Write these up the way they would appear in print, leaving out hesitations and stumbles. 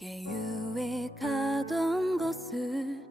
내게 유익하던 것을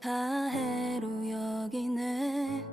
다 해로 여기네.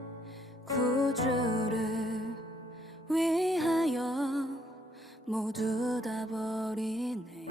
구주를 위하여 모두 다 버리네.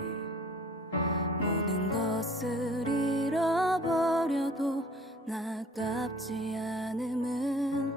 모든 것을 잃어버려도 나깝지 않음은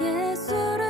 예수를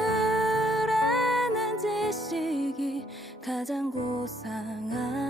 아는 지식이 가장 고상함이라.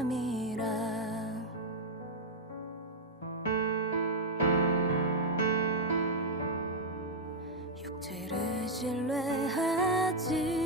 육체를 신뢰하지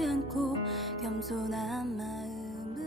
않고 겸손한 마음으로.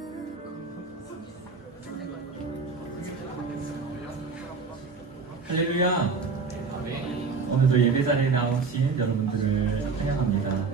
할렐루야. 오늘도 예배 자리에 나오신 여러분들을 환영합니다.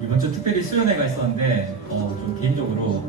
이번 주 특별히 수련회가 있었는데 좀 개인적으로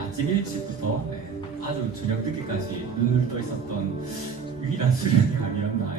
아침 일찍부터 아주 저녁 늦게까지 눈을 떠 있었던 유일한 수련회가 아니었나.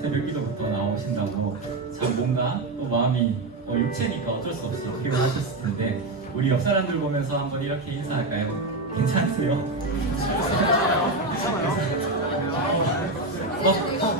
새벽 기도부터 나오신다고 참 뭔가 또 마음이 육체니까 어쩔 수 없이 피곤하셨을 텐데 우리 옆 사람들 보면서 한번 이렇게 인사할까요? 괜찮으세요?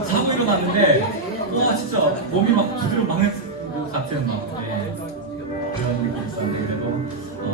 자고 일어났는데 진짜 몸이 막 두드려 맞는 것 같은 그런 느낌이 있었는데 그래도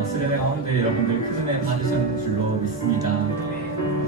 수련회 가운데 여러분들 큰 은혜 받으셨는 줄로 믿습니다.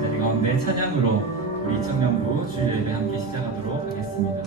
자리 가운데 찬양으로 우리 청년부 주일 예배 함께 시작하도록 하겠습니다.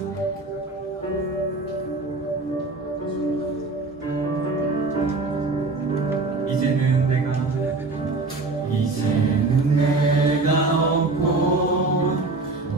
이제는 내가 없고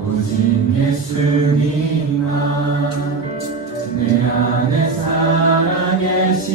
오직 예수님만 내 안에 살아계신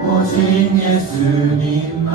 오직 예수님만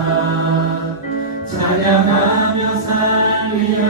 찬양하며 살리라.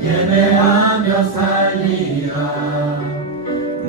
예배하며 살리라.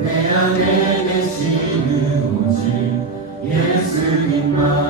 내 안에 계시는 오직 예수님만.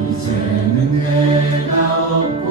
이제는 내가 없고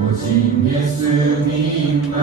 오직 예수님만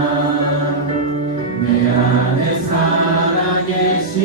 내 안에 살아계신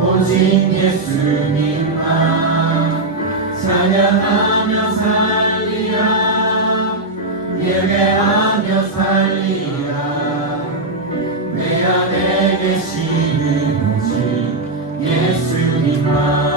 오직 예수님만 찬양하며 살리라. 예배하며 살리라. 내 안에 계시는 오직 예수님만.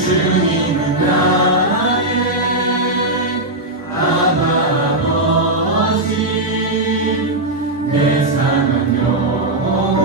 주님은 나의 아버지 내 상한 영혼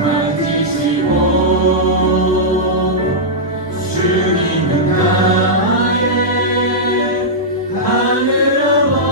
만지시고 주님은 나의 하늘 아버지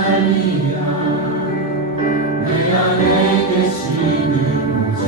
살리라. 내 안에 계시는 오직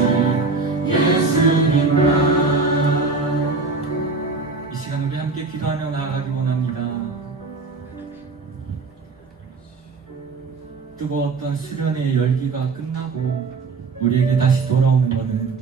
예수님만. 이 시간 우리 함께 기도하며 나아가기 원합니다. 뜨거웠던 수련의 열기가 끝나고 우리에게 다시 돌아오는 것은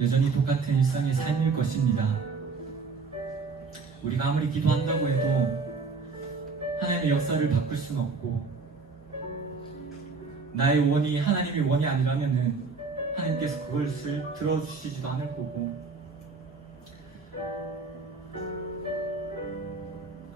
여전히 똑같은 일상의 삶일 것입니다. 우리가 아무리 기도한다고 해도 하나님의 역사를 바꿀 수는 없고, 나의 원이 하나님의 원이 아니라면은 하나님께서 그것을 들어주시지도 않을 거고,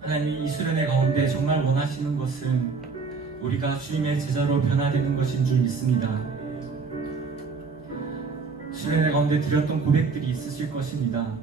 하나님이 이 수련의 가운데 정말 원하시는 것은 우리가 주님의 제자로 변화되는 것인 줄 믿습니다. 수련의 가운데 드렸던 고백들이 있으실 것입니다.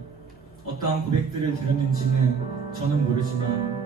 어떠한 고백들을 드렸는지는 저는 모르지만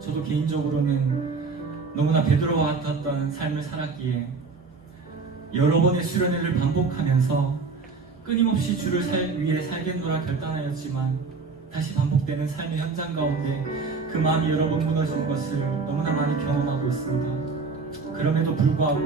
저도 개인적으로는 너무나 베드로와 같았던 삶을 살았기에 여러 번의 수련회를 반복하면서 끊임없이 주를 위해 살겠노라 결단하였지만 다시 반복되는 삶의 현장 가운데 그 마음이 여러 번 무너진 것을 너무나 많이 경험하고 있습니다. 그럼에도 불구하고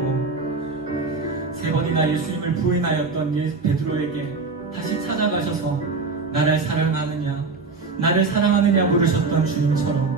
3번이나 예수님을 부인하였던 베드로에게 다시 찾아가셔서 나를 사랑하느냐 부르셨던 주님처럼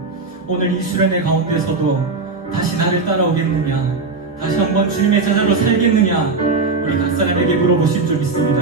오늘 이 수련회 가운데서도 다시 나를 따라오겠느냐, 다시 한번 주님의 제자로 살겠느냐, 우리 각 사람에게 물어보실 줄 믿습니다.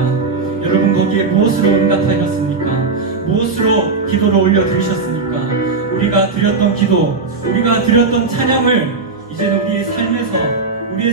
여러분 거기에 무엇으로 응답하셨습니까? 무엇으로 기도를 올려드리셨습니까? 우리가 드렸던 기도, 우리가 드렸던 찬양을 이제는 우리의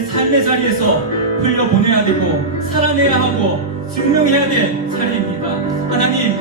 삶의 자리에서 흘려보내야 되고 살아내야 하고 증명해야 될 차례입니다. 하나님,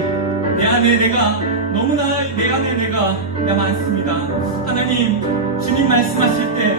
내 안에 내가 많습니다. 하나님, 주님 말씀하실 때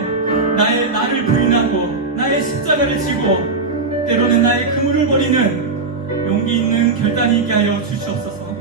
나를 부인하고 나의 십자가를 지고 때로는 나의 그물을 버리는 용기 있는 결단이 있게 하여 주시옵소서.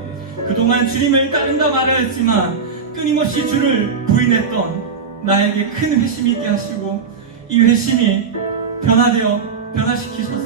그동안 주님을 따른다 말하였지만 끊임없이 주를 부인했던 나에게 큰 회심이 있게 하시고 이 회심이 변화시키셔서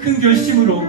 큰 결심으로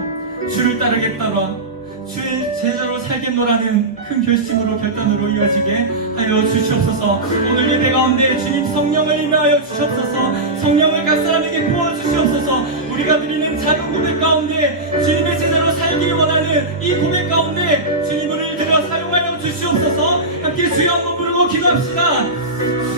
주를 따르겠다가 주의 제자로 살겠노라는 큰 결심으로 결단으로 이어지게 하여 주시옵소서. 오늘 예배 가운데 주님 성령을 임하여 주시옵소서. 성령을 각 사람에게 부어주시옵소서. 우리가 드리는 작은 고백 가운데 주님의 제자로 살기 원하는 이 고백 가운데 주님을 들어 사용하여 주시옵소서. 함께 주여 한번 부르고 기도합시다.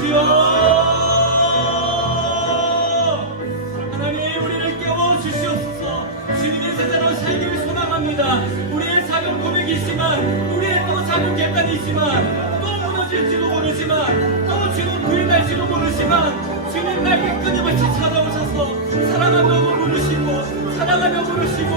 주여, 하나님 우리를 깨워 주시옵소서. 주님의 제자로 살기를 소망합니다. 우리의 작은 고백이지만, 우리의 또 작은 결단이지만, 또 무너질지도 모르지만, 또 주님 부인할지도 모르지만, 주님 나에게 끊임없이 찾아오셔서 사랑하며 부르시고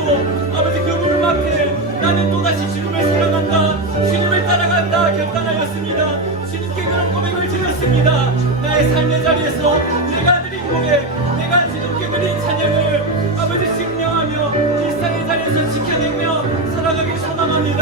아버지 그 부름 앞에 나는 또다시 주님을 사랑한다, 주님을 따라간다 결단하였습니다. 주님께 그런 고백을 드렸습니다. 나의 삶의 자리에서 내가 드린 고백, 내가 주님께 드린 찬양을 아버지 증명하며 일상의 자리에서 지켜내며 살아가길 소망합니다.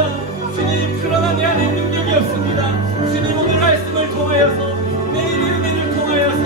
주님, 그러나 내 안에 능력이 없습니다. 주님, 오늘 말씀을 통하여서, 내일의 은혜를 통하여서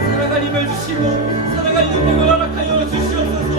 살아갈 힘을 주시고 살아갈 능력을 허락하여 주시옵소서.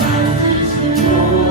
만지시고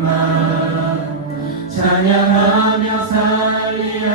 예수님만 찬양하며 살리라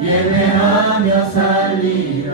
예배하며 살리라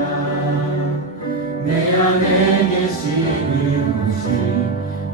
내 안에 계시는 오직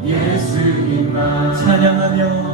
예수님만 찬양하며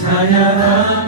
살리라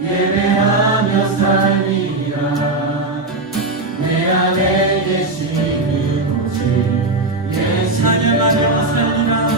예배하며 살리라 내 안에 계시는 오직 예수 찬양하며 살리라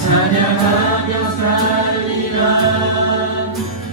찬양하며 살리라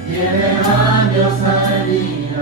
예배하며 살리라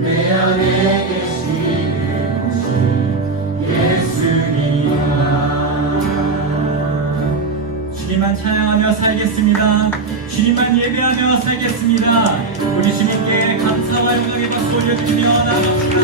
내 안에 계시는 오직 예수님만 주님만 찬양하며 살겠습니다. 주님만 예배하며 살겠습니다. 우리 주님께 감사와 영광의 박수 올려드리며 나갑시다.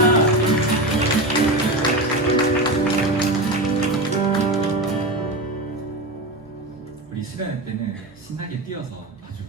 우리 수련회 때는 신나게 뛰어서 아주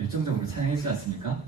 열정적으로 찬양했지 않습니까?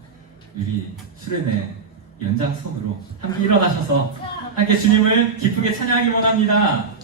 우리 수련회 연장선으로 함께 일어나셔서 함께 주님을 기쁘게 찬양하기 원합니다.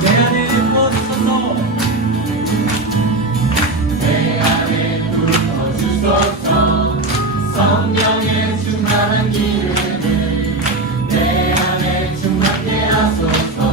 내 안에 부어주소서 내 안에 부어주소서 성령의 충만한 기름을 내 안에 충만케 하소서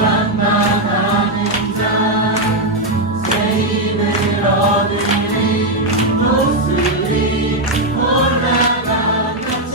완만하는 자 새 힘을 얻으리 높으리 올라간 같이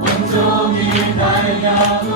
온종일 달려도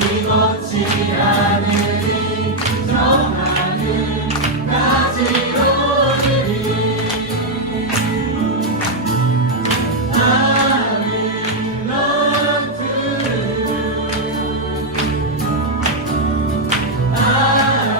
이곳지 않으리 저 하늘 가지로 오르리 I will run to you I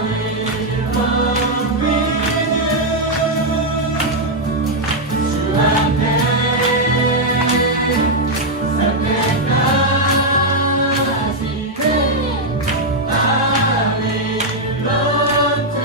will run with you 주 앞에 설 때까지 I will run to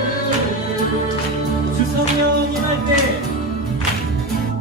you 주 성령 임할 때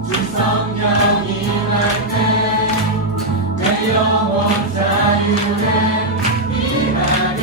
주 성령 임할 때 내 영혼 자유에 임하게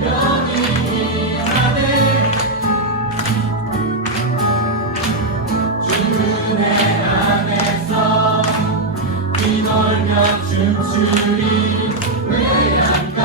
영이 임하네 주 은혜 안에서 뛰놀며 춤추리 외양간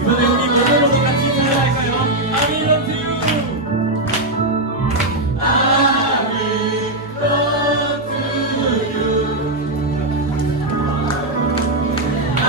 이번에 우리 노래로도 같이 찬양할까요? I will run to you. I will run to you I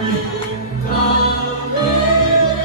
will come with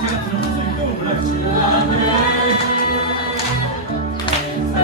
제가 들어볼 수 있는 걸 몰라주시고 살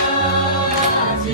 때까지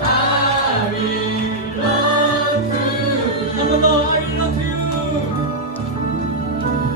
I will run to you 한 번 더 I will run to you.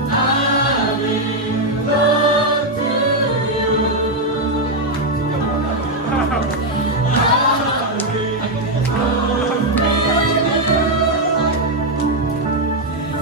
I will run to you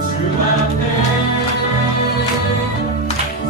주 앞에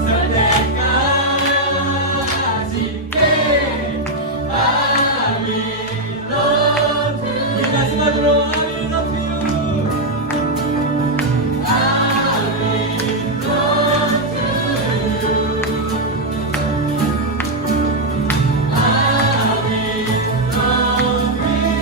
설 때까지 I will run to you 우리 마지막으로 I will run to you. I will run to you I will run with you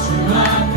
주 앞에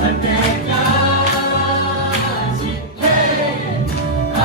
설 때까지 I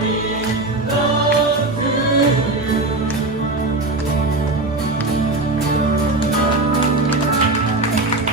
will run to you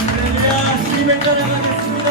할렐루야, 주님을 따라가겠습니다.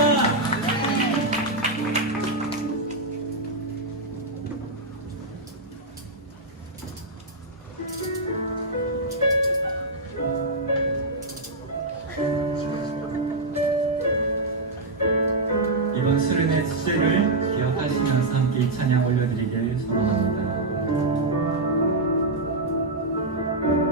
이번 수련의 주제를 기억하시면서 함께 이 찬양 올려드리길 소망합니다.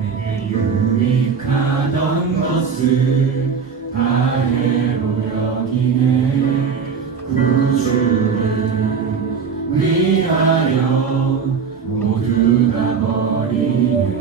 내게 유익하던 것을 다해로 여기네 구주를 위하여 모두 다 버리네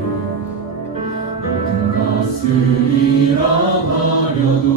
모든 것을 잃어버려도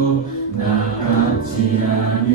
나같지 않은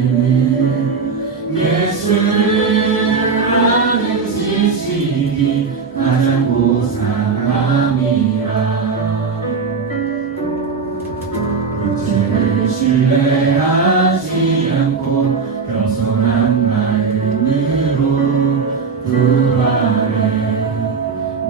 예수를 아는 지식이 가장 고상함이라 육체를 신뢰하지 않고 겸손한 마음으로 부활의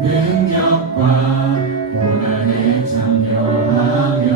능력과 고난에 참여하며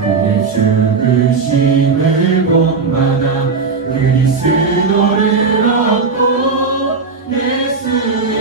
그의 죽으심을 본받아 그리스도를 얻고 예수의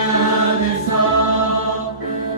안에서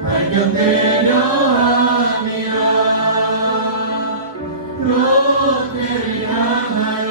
발견되려 함이라 롯데를 향하여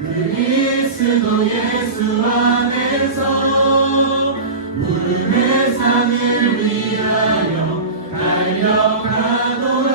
그리스도 예수 안에서 구름의 산을 위하여 달려가노라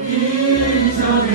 이전에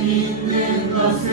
있는 것을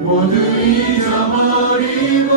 모두 잊어버리고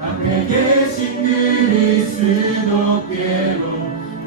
앞에 계신 그리스도께로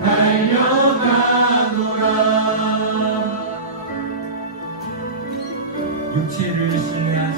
달려가노라 육체를 신뢰하지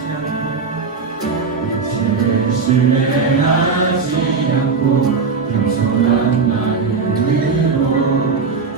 신뢰하지 않고 겸손한 마음으로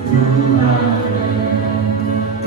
부활의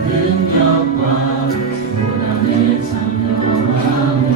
능력과 고난에 참여하며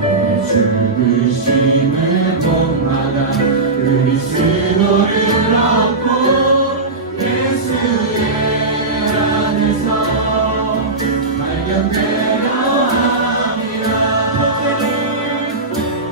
그의 죽으심을 본받아 그리스도를 얻고 예수의 안에서 발견되려 함이라.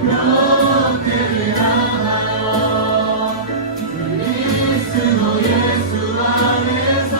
형태를 향하여 그리스도 예수 안에서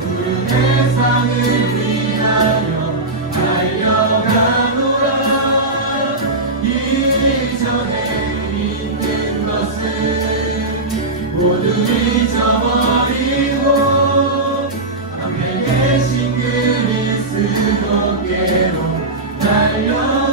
푸른 세상을 위하여 달려가노라. 이전에 있는 것은 모두 잊어버리고 앞에 계신 그리스도께로 달려가.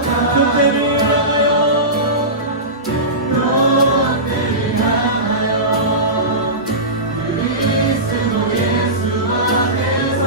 그때를 향하여 그리스도 예수 안에서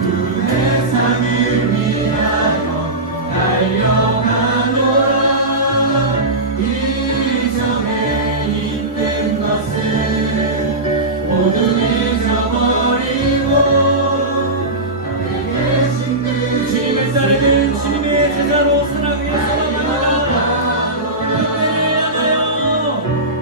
푸른 세상을 위하여 달려가노라. 이전에 있는 것은 모두 잊어버리고 앞에 계신 주님의 따르는 주님의 제자로 사랑해 살아갑니다.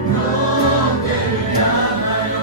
형태를 향하여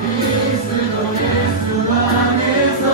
그리스도 예수 안에서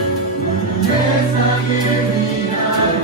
푸른 세상을 위하여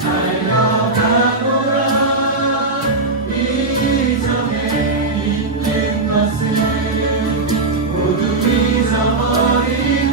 달려가노라. 이전에 있는 것은 모두 잊어버리고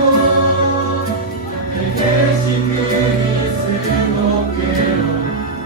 앞에 계신 그리스도께로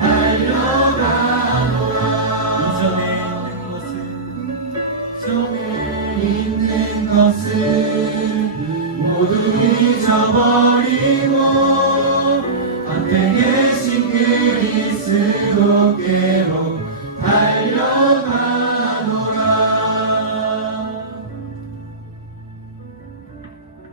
달려가노라. 전에 있는 것은 모두 잊어버리고 앞에 계신 그리스도께로 달려가노라.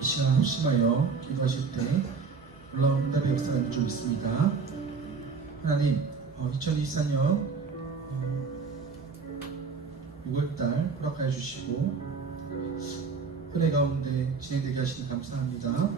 이 시간 호심하여 기도하실 때 놀라운 응답의 역사가 있는 줄 믿습니다. 하나님, 2024년 6월달 허락하여 주시고 은혜 가운데 진행되게 하시니 감사합니다.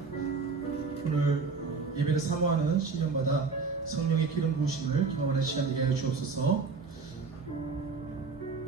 오늘 예배를 사모하는 신년마다 성령의 기름 부으심을 경험하는 시간 되게 하여 주옵소서.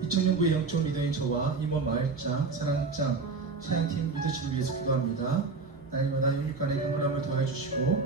2000년부의 영적 리더인 저와 임원 마을장, 사랑장, 찬양팀 리더십을 위해서 기도합니다. 날마다 영육간의 강건함을 더해 주시고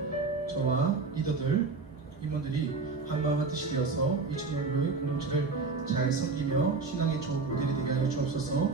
저와 리더들, 임원들이 한마음 한뜻이 되어서 2000년부의 공동체를 잘 섬기며 신앙의 좋은 모델이 되게 하여 주옵소서.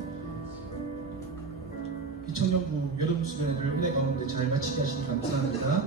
2000년부 여름 수련회를 은혜 가운데 잘 마치게 하시니 감사합니다.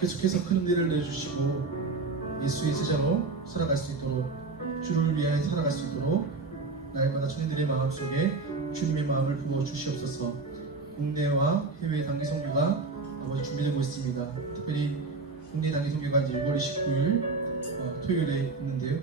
계속해서 큰 은혜를 내주시고 예수의 제자로 살아갈 수 있도록, 주를 위하여 살아갈 수 있도록 날마다 주님들의 마음속에 주님의 마음을 부어 주시옵소서. 국내와 해외 단기 선교가 아버지 준비되고 있습니다. 특별히 국내 단기 선교가 이제 6월 29일 토요일에 있는데요.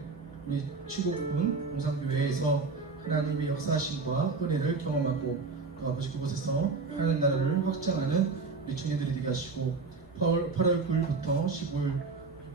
우리 치국군 용산교회에서 하나님의 역사하심과 은혜를 경험하고 또 아버지 그곳에서 하나님 나라를 확장하는 우리 청년들이 되게 하시고 8월 9일부터 15일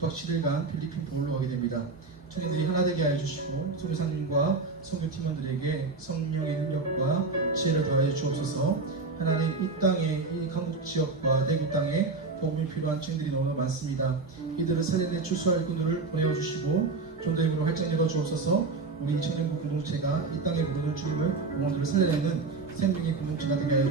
6박 7일간 필리핀 보울로 가게 됩니다. 청년들이 하나 되게 하여 주시고 선교사님과 선교팀원들에게 성령의 능력과 지혜를 더하여 주옵소서. 하나님, 이 땅에, 이 강북 지역과 대구 땅에 복음이 필요한 청년들이 너무나 많습니다. 이들을 살려내 추수할 그들을 보내어 주시고 전도의 문을 활짝 열어 주옵소서. 우리 청년부 공동체가 이 땅에 부르는 주님을 영혼들을 살려내는 생명의 공동체가 되게 하여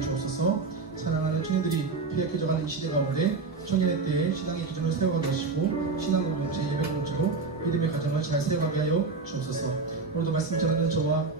주옵소서. 사랑하는 청년들이 피약해져가는 이 시대 가운데 청년의 때에 신앙의 기준을 세워가게 하시고 신앙 공동체, 예배 공동체로 믿음의 가정을 잘 세워가게 하여 주옵소서. 오늘도 말씀 전하는 저와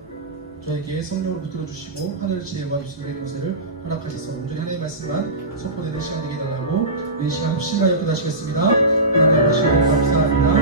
저에게 성령을 붙들어 주시고 하늘 지혜와 입술의 공세를 허락하셔서 온전히 하나님의 말씀만 선포되는 시간 되게 해달라고 이 시간 합심하여 기도하시겠습니다. 하나님 아버지 감사합니다.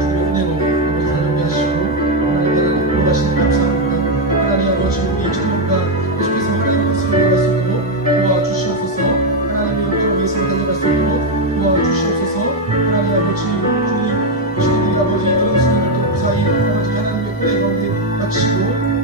주님의 은혜로 아버지 살려게 하시고 하나님 돌아가시니 감사합니다. 하나님 아버지 우리의 청년과 계속해서 하나님의 것을 달려갈 수 있도록 도와주시옵소서. 하나님의 영광을 위해서 달려갈 수 있도록 도와주시옵소서. 하나님 아버지 주님 아버지 이런 수련을 또 무사히 아버지 하나님의 은혜 가운데 마치고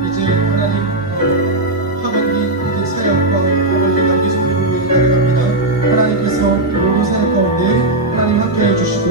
이제 하나님 하반기 이제 사역과 아버지 남기 성도를 위해 나아갑니다. 하나님께서 모든 사역 가운데 하나님 함께해 주시고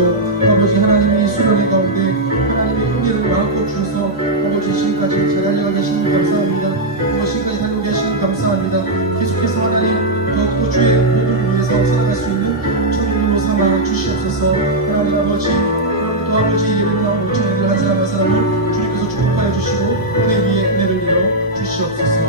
아버지 하나님의 수련의 가운데 하나님의 은혜를 마음껏 주셔서 아버지 지금까지 잘 달려가게 하시니 감사합니다. 아버지 지금까지 달려가게 하시니 감사합니다. 계속해서 하나님 더욱더 주의 복음을 위해서 살아갈 수 있는 청년들로 삼아 주시옵소서. 하나님 아버지 또 아버지 예배를 나온 우리 청년들 한 사람 한 사람을 주님께서 축복하여 주시고 은혜 위에 은혜를 내려 주시옵소서.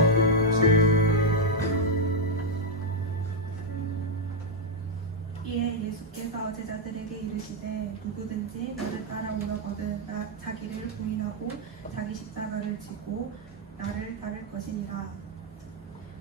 이에 예수께서 제자들에게 이르시되 누구든지 나를 따라오려거든 자기를 부인하고 자기 십자가를 지고 나를 따를 것이니라.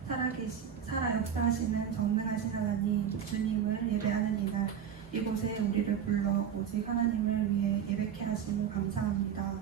살아 역사하시는 전능하신 하나님 주님을 예배하는 이날 이곳에 우리를 불러 오직 하나님을 위해 예배케 하심을 감사합니다.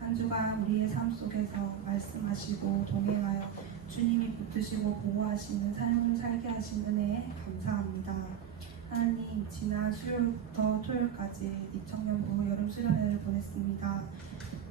한 주간 우리의 삶 속에서 말씀하시고 동행하여 주님이 붙드시고 보호하시는 삶을 살게 하신 은혜에 감사합니다. 하나님, 지난 수요일부터 토요일까지 이청년부 여름 수련회를 보냈습니다.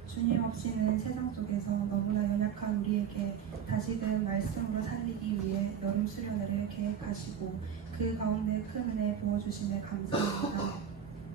주님 없이는 세상 속에서 너무나 연약한 우리에게 다시금 말씀으로 살리기 위해 여름 수련회를 계획하시고 그 가운데 큰 은혜 부어주심에 감사합니다.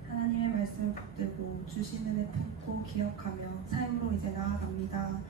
하나님의 말씀을 붙들고 주신 은혜 품고 기억하며 삶으로 이제 나아갑니다.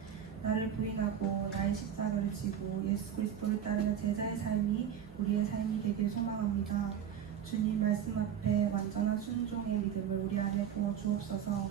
나를 부인하고 나의 십자가를 지고 예수 그리스도를 따르는 제자의 삶이 우리의 삶이 되길 소망합니다. 주님 말씀 앞에 완전한 순종의 믿음을 우리 안에 부어 주옵소서.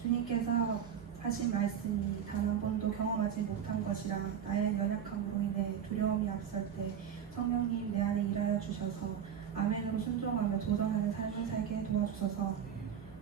주님께서 하신 말씀이 단 한 번도 경험하지 못한 것이라 나의 연약함으로 인해 두려움이 앞설 때 성령님 내 안에 일하여 주셔서 아멘으로 순종하며 도전하는 삶을 살게 도와주셔서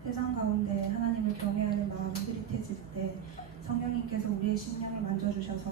세상 가운데 하나님을 경외하는 마음이 흐릿해질 때 성령님께서 우리의 심령을 만져주셔서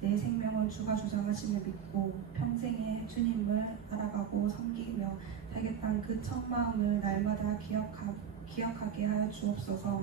내 생명을 주가 주장하심을 믿고 평생에 주님을 알아가고 섬기며 살겠다는 그 첫 마음을 날마다 기억하게 하여 주옵소서.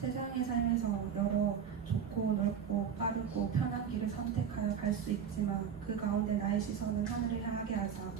세상의 삶에서 여러 좋고 넓고 빠르고 편한 길을 선택하여 갈 수 있지만 그 가운데 나의 시선은 하늘을 향하게 하자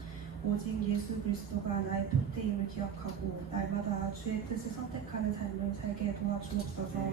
오직 예수 그리스도가 나의 표대임을 기억하고 날마다 주의 뜻을 선택하는 삶을 살게 도와주옵소서.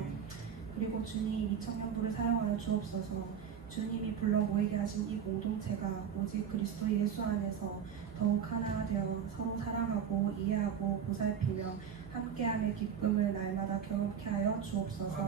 그리고 주님 이 청년부를 사랑하여 주옵소서. 주님이 불러 모이게 하신 이 공동체가 오직 그리스도 예수 안에서 더욱 하나가 되어 서로 사랑하고 이해하고 보살피며 함께함의 기쁨을 날마다 경험케 하여 주옵소서.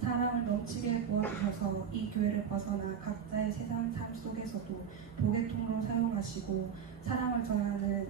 사랑을 넘치게 부어주셔서 이 교회를 벗어나 각자의 세상 삶 속에서도 복의 통로로 사용하시고 사랑을 전하는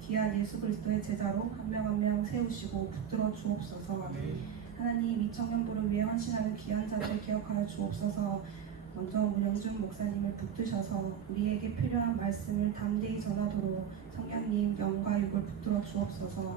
귀한 예수 그리스도의 제자로 한 명 한 명 세우시고 붙들어 주옵소서. 하나님 이 청년부를 위해 헌신하는 귀한 자들을 기억하여 주옵소서. 먼저 문영준 목사님을 붙드셔서 우리에게 필요한 말씀을 담대히 전하도록 성령님 영과 육을 붙들어 주옵소서.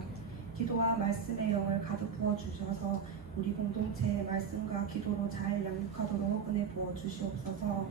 기도와 말씀의 영을 가득 부어주셔서 우리 공동체의 말씀과 기도로 잘 양육하도록 은혜 부어주시옵소서.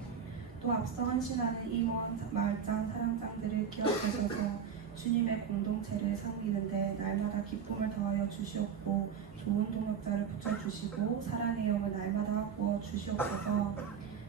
또 앞서 헌신하는 임원, 마을장, 사랑장들을 기억하셔서 주님의 공동체를 섬기는데 날마다 기쁨을 더하여 주시옵고 좋은 동역자를 붙여주시고 사랑의 영을 날마다 부어주시옵소서.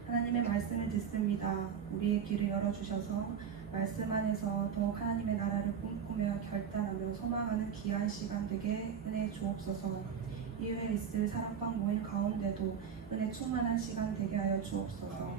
하나님의 말씀을 듣습니다. 우리의 길을 열어주셔서 말씀 안에서 더욱 하나님의 나라를 꿈꾸며 결단하며 소망하는 귀한 시간 되게 은혜 주옵소서. 이후에 있을 사랑방 모임 가운데도 은혜 충만한 시간 되게 하여 주옵소서.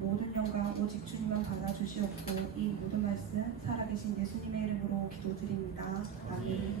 모든 영광 오직 주님만 받아주시옵고 이 모든 말씀 살아계신 예수님의 이름으로 기도드립니다. 아멘.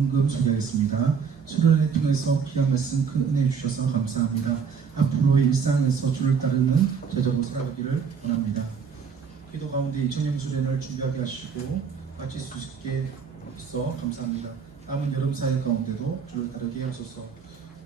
헌금 소개하겠습니다. 수련회 통해서 귀한 말씀 큰 은혜 주셔서 감사합니다. 앞으로의 일상에서 주를 따르는 제자로 살아가기를 원합니다. 기도 가운데 2000년 수련을 준비하게 하시고 마칠 수 있게 있어 감사합니다. 남은 여름 사역 가운데도 주를 따르게 하소서.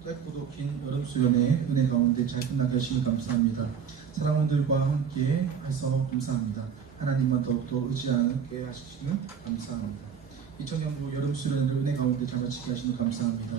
짧고도 긴 여름 수련의 은혜 가운데 잘 끝나게 하시면 감사합니다. 사랑원들과 함께 해서 감사합니다. 하나님만 더욱더 의지하게 하시면 감사합니다. 2000년도 여름 수련을 은혜 가운데 잘 마치게 하시면 감사합니다.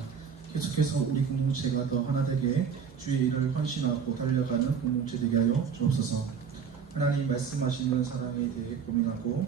계속해서 우리 공동체가 더 하나 되게 주의 일을 헌신하고 달려가는 공동체 되게 하여 주옵소서. 하나님 말씀하시는 사랑에 대해 고민하고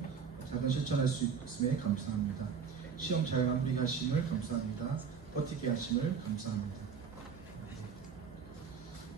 작은 실천할 수 있음에 감사합니다. 시험 잘 마무리게 하심을 감사합니다. 버티게 하심을 감사합니다.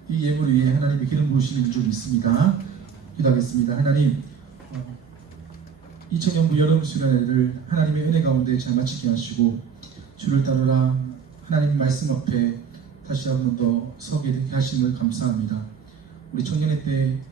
이 예물 위에 하나님의 기름 부으시는 줄 믿습니다. 기도하겠습니다. 하나님 2000년부 여름 수련회를 하나님의 은혜 가운데 잘 마치게 하시고 주를 따르라 하나님 말씀 앞에 다시 한 번 더 서게 되게 하심을 감사합니다. 우리 청년회 때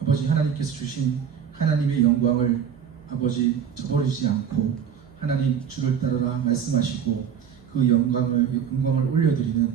아버지 하나님께서 주신 하나님의 영광을 아버지 저버리지 않고 하나님 주를 따르라 말씀하시고 그 영광을 올려드리는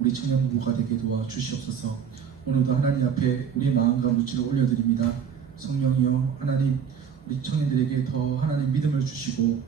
우리 청년부가 되게 도와 주시옵소서. 오늘도 하나님 앞에 우리의 마음과 무치를 올려드립니다. 성령이여 하나님 우리 청년들에게 더 하나님 믿음을 주시고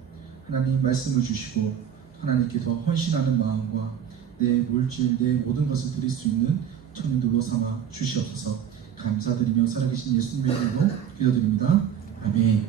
하나님 말씀을 주시고 하나님께 더 헌신하는 마음과 내 물질 내 모든 것을 드릴 수 있는 청년들로 삼아 주시옵소서. 감사드리며 살아계신 예수님의 이름으로 기도드립니다. 아멘.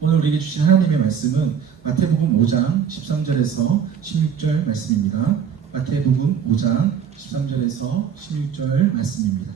오늘 우리에게 주신 하나님의 말씀은 마태복음 5장 13절에서 16절 말씀입니다. 마태복음 5장 13절에서 16절 말씀입니다.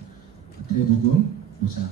마태복음 5장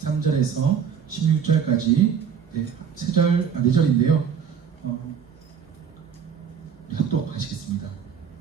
13절에서 16절까지 4절인데요. 합독하시겠습니다.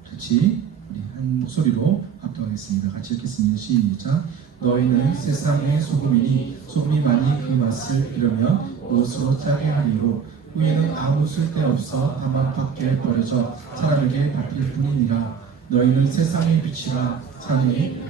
같이 우리 한 목소리로 합독하겠습니다. 같이 읽겠습니다. 시작. 너희는 세상의 소금이니 소금이 많이 그 맛을 잃으면 무엇으로 짜게 하리요. 후에는 아무 쓸데없어 다만 밖에 버려져 사람에게 밟힐 뿐이니라. 너희는 세상의 빛이라. 산에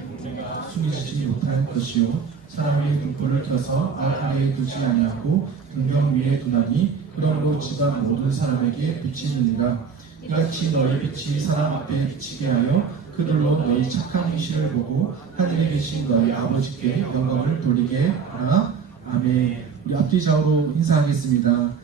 숨기지 못할 것이요 사람의 등불을 켜서 알 아래에 두지 아니하고 등경 위에 두나니 그러므로 집안 모든 사람에게 빛이 있느니라. 이같이 너희 빛이 사람 앞에 비치게 하여 그들로 너희 착한 행실을 보고 하늘에 계신 너희 아버지께 영광을 돌리게 하라. 아멘. 우리 앞뒤 좌우로 인사하겠습니다.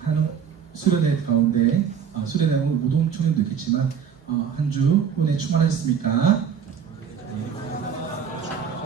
한 수련회 가운데 수련회 모든 청년도 있겠지만 한 주 은혜 충만하셨습니까?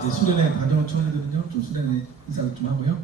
네, 수련회 다녀온 청년들은요 좀 수련회 인사를 좀 하고요.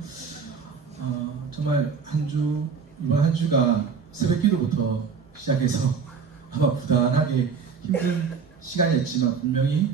정말 이번 한 주가 새벽 기도부터 시작해서 아마 부단하게 힘든 시간이었지만 분명히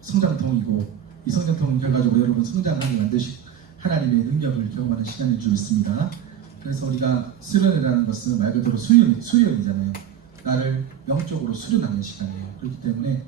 성장통이고 이 성장통 결과적으로 여러분 성장하게 만드실 하나님의 능력을 경험하는 시간일 줄 믿습니다. 그래서 우리가 수련회라는 것은 말 그대로 수련이잖아요. 나를 영적으로 수련하는 시간이에요. 그렇기 때문에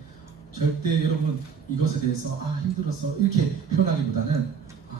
절대 여러분 이것에 대해서 힘들었어 이렇게 표현하기보다는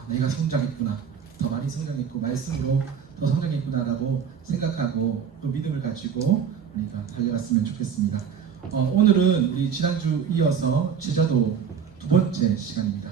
내가 성장했구나, 더 많이 성장했고 말씀으로 더 성장했구나 라고 생각하고 그 믿음을 가지고 우리가 달려갔으면 좋겠습니다. 오늘은 우리 지난주 이어서 제자도 두 번째 시간입니다.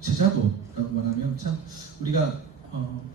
제자도라고 말하면 참 우리가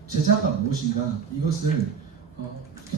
제자가 무엇인가 이것을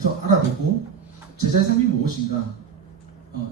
더 알아보고 제자의 삶이 무엇인가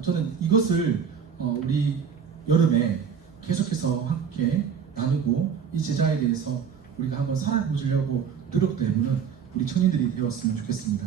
저는 이것을 우리 여름에 계속해서 함께 나누고 이 제자에 대해서 우리가 한번 살아보시려고 노력도 해보는 우리 청년들이 되었으면 좋겠습니다.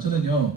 저는요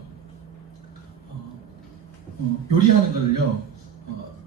요리하는 것을요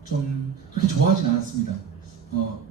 좀 그렇게 좋아하진 않았습니다.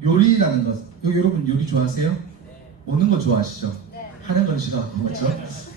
요리라는 것 여러분 요리 좋아하세요? 네. 먹는 거 좋아하시죠? 네. 하는 건 싫어하고 그렇죠?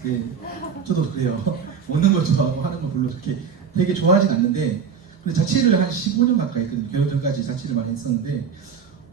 네. 저도 그래요. 먹는 거 좋아하고 하는 거 별로 그렇게 되게 좋아하진 않는데 근데 자취를 한 15년 가까이 했거든요. 결혼 전까지 자취를 많이 했었는데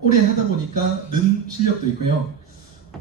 오래 하다 보니까 는 실력도 있고요.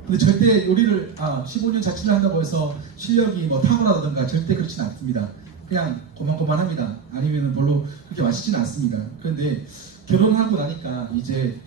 근데 절대 요리를 15년 자취를 한다고 해서 실력이 뭐 탁월하다든가 절대 그렇지는 않습니다. 그냥 고만고만합니다. 아니면 별로 그렇게 맛있지는 않습니다. 그런데 결혼하고 나니까 이제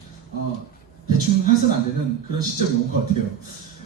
대충 해서는 안 되는 그런 시점이 온 것 같아요.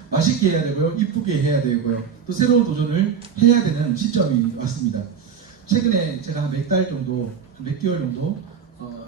맛있게 해야 되고요, 이쁘게 해야 되고요, 또 새로운 도전을 해야 되는 시점이 왔습니다. 최근에 제가 한 몇 개월 정도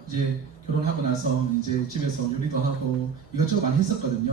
이제 결혼하고 나서 이제 집에서 요리도 하고 이것저것 많이 했었거든요.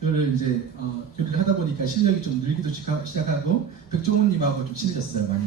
그거를 이제 요리를 하다 보니까 실력이 좀 늘기도 시작하고 백종훈님하고 좀 친해졌어요 많이.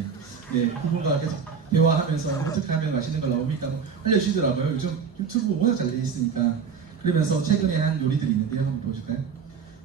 네, 그분과 계속 대화하면서 어떻게 하면 맛있는 걸 나옵니까? 알려주시더라고요. 요즘 유튜브 워낙 잘 돼 있으니까. 그러면서 최근에 한 요리들이 있는데요. 한번 보실까요?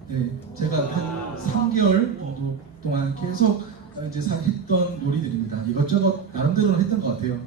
네, 제가 한 3개월 정도 동안 계속 이제 했던 요리들입니다. 이것저것 나름대로는 했던 것 같아요.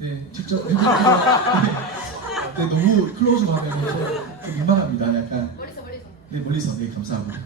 네, 직접 해보니까 네, 너무 클로즈로 하면 좀 민망합니다. 약간 네, 멀리서 네, 감사합니다.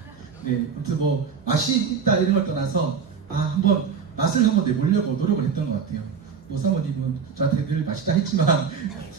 네, 아무튼 뭐 맛이 있다 이런 걸 떠나서 한번 맛을 한번 내보려고 노력을 했던 것 같아요. 뭐 사모님은 저한테 늘 맛있다 했지만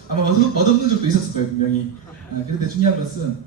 아마 맛없는 적도 있었을 거예요 분명히. 그런데 중요한 것은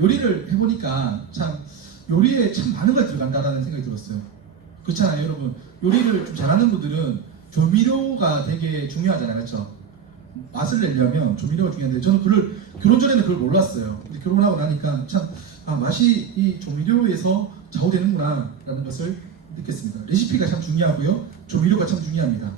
요리를 해보니까 참 요리에 참 많은 걸 들어간다라는 생각이 들었어요. 그렇잖아요 여러분. 요리를 좀 잘하는 분들은 조미료가 되게 중요하잖아요, 그렇죠? 맛을 내려면 조미료가 중요한데 저는 결혼 전에는 그걸 몰랐어요. 근데 결혼하고 나니까 참 맛이 이 조미료에서 좌우되는구나 라는 것을 느꼈습니다. 레시피가 참 중요하고요, 조미료가 참 중요합니다.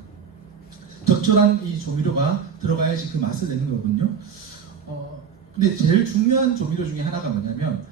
적절한 이 조미료가 들어가야지 그 맛을 내는 거거든요. 근데 제일 중요한 조미료 중에 하나가 뭐냐면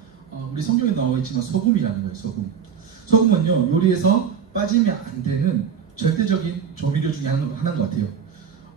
우리 성경에 나와 있지만 소금이라는 거예요. 소금은요 요리에서 빠지면 안 되는 절대적인 조미료 중에 하나인 것 같아요.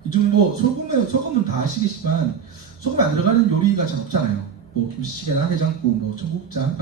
요즘 뭐 소금은 다 아시겠지만 소금 안 들어가는 요리가 잘 없잖아요. 뭐 김치찌개나 해장국, 뭐 청국장,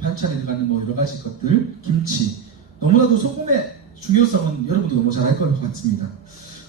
반찬에 들어가는 뭐 여러 가지 것들, 김치. 너무나도 소금의 중요성은 여러분도 너무 잘 알 것 같습니다.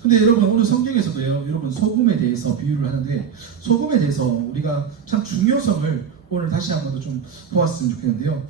근데 여러분 오늘 성경에서도요, 여러분 소금에 대해서 비유를 하는데 소금에 대해서 우리가 참 중요성을 오늘 다시 한번 더 좀 보았으면 좋겠는데요.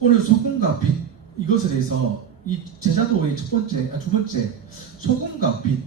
오늘 소금과 빛 이것에 대해서 이 제자도의 두 번째 소금과 빛.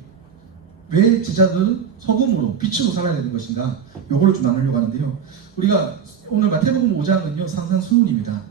왜 제자들은 소금으로 빛으로 살아야 되는 것인가? 요거를 좀 나누려고 하는데요. 우리가 오늘 마태복음 5장은요 산상수훈입니다.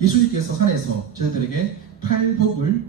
예수님께서 산에서 저희들에게 팔복을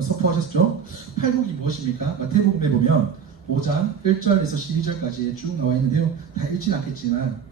선포하셨죠. 팔복이 무엇입니까? 마태복음에 보면 5장 1절에서 12절까지 쭉 나와 있는데요. 다 읽지는 않겠지만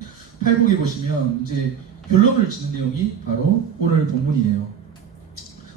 팔복에 보시면 이제 결론을 짓는 내용이 바로 오늘 본문이에요.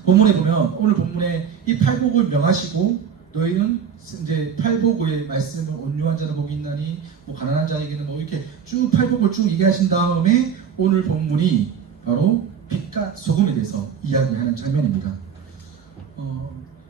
본문에 보면 오늘 본문에 이 팔복을 명하시고 너희는 이제 팔복의 말씀을 온유한 자는 복이 있나니 뭐 가난한 자에게는 뭐 이렇게 쭉 팔복을 쭉 얘기하신 다음에 오늘 본문이 바로 빛과 소금에 대해서 이야기하는 장면입니다.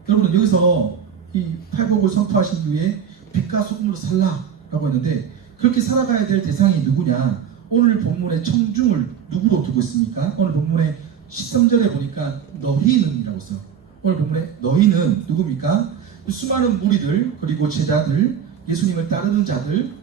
여러분 여기서 이 팔복을 선포하신 후에 빛과 소금으로 살라라고 했는데 그렇게 살아가야 될 대상이 누구냐? 오늘 본문의 청중을 누구로 두고 있습니까? 오늘 본문의 13절에 보니까 너희는이라고 써요. 오늘 본문에 너희는 누굽니까? 수많은 무리들 그리고 제자들, 예수님을 따르는 자들,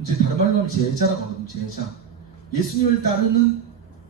이제 다른 말로 하면 제자라고 하거든요. 제자. 예수님을 따르는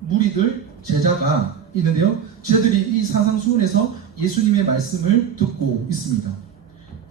무리들, 제자가 있는데요. 제자들이 이 산상수훈에서 예수님의 말씀을 듣고 있습니다.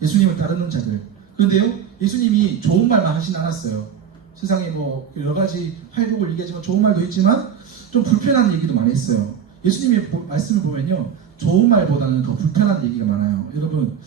예수님을 따르는 자들. 그런데요, 예수님이 좋은 말만 하진 않았어요. 세상에 뭐 여러 가지 팔복을 얘기하지만 좋은 말도 있지만 좀 불편한 얘기도 많이 했어요. 예수님의 말씀을 보면요, 좋은 말보다는 더 불편한 얘기가 많아요. 여러분,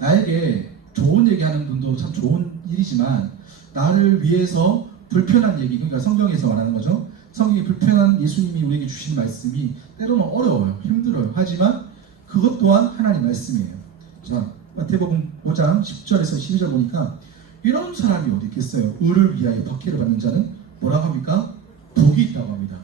나에게 좋은 얘기하는 분도 참 좋은 일이지만 나를 위해서 불편한 얘기, 그러니까 성경에서 말하는 거죠. 성경이 불편한 예수님이 우리에게 주신 말씀이 때로는 어려워요. 힘들어요. 하지만 그것 또한 하나님 말씀이에요. 자, 마태복음 5장 10절에서 12절 보니까 이런 사람이 어디 있겠어요? 의를 위하여 박해를 받는 자는 뭐라고 합니까? 복이 있다고 합니다.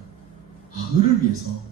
의를 위해서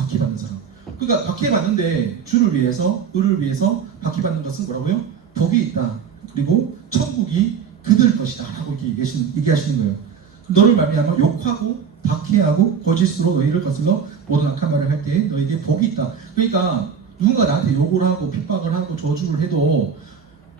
박해받는 사람. 그러니까 박해받는데 주를 위해서, 의를 위해서 박해받는 것은 뭐라고요? 복이 있다. 그리고 천국이 그들 것이다 라고 이렇게 얘기하시는 거예요. 너를 말미암아 욕하고 박해하고 거짓으로 너희를 거슬러 모든 악한 말을 할 때 너에게 복이 있다. 그러니까 누군가 나한테 욕을 하고 핍박을 하고 저주를 해도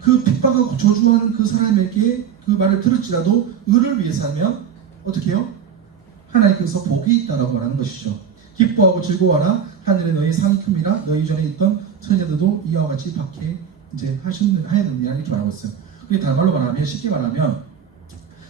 그 핍박하고 저주하는 그 사람에게 그 말을 들을지라도 의를 위해서 하면 어떻게 해요? 하나님께서 복이 있다라고 말하는 것이죠. 기뻐하고 즐거워하라. 하늘에 너희 상이 큼이라. 너희 전에 있던 처녀들도 이와 같이 박해 이제 하야 된다 이렇게 말하고 있어요. 그게 다른 말로 말하면, 쉽게 말하면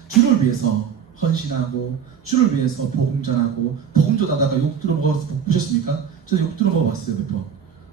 주를 위해서 헌신하고 주를 위해서 복음 전하고, 복음 전하다가 욕 들어보셨습니까? 저도 욕 들어봤어요 몇 번.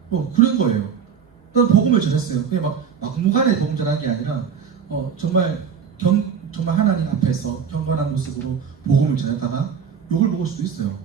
뭐 그런 거예요. 난 복음을 전했어요. 그냥 막 막무가내 복음 전한 게 아니라 정말 하나님 앞에서 경건한 모습으로 복음을 전하다가 욕을 먹을 수도 있어요.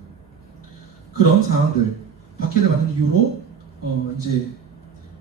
그런 상황들, 박해를 받는 이유로 이제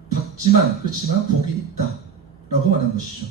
그렇지만 복이 있다라고 말하는 것이죠.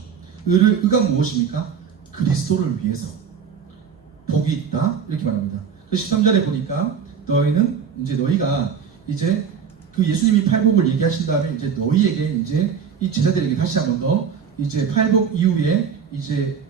의가 무엇입니까? 그리스도를 위해서 복이 있다 이렇게 말합니다. 그 13절에 보니까 너희는 이제 너희가 이제 그 예수님이 팔복을 얘기하신 다음에 이제 너희에게 이제 이 제자들에게 다시 한 번 더 이제 팔복 이후에 이제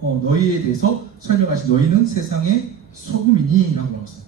너희에 대해서 설명하신 너희는 세상의 소금이니 라고 나왔어요.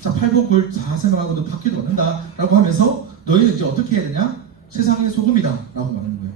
자, 팔복을 다 설명하고도 바뀌도 않는다 라고 하면서 너희는 이제 어떻게 해야 되냐? 세상의 소금이다 라고 말하는 거예요.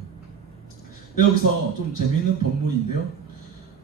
여기서 좀 재미있는 본문인데요.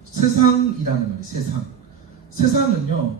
세상이라는 말이 세상. 세상은요,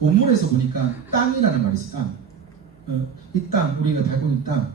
원문에서 보니까 땅이라는 말이 있어요. 땅. 이 땅, 우리가 밟고 있는 땅.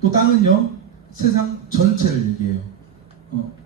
또 땅은요, 세상 전체를 얘기해요.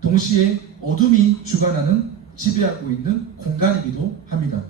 동시에 어둠이 주관하는 지배하고 있는 공간이기도 합니다.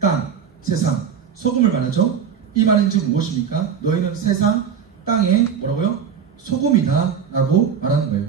땅, 세상, 소금을 말하죠. 이 말은 지금 무엇입니까? 너희는 세상, 땅의 뭐라고요? 소금이다 라고 말하는 거예요.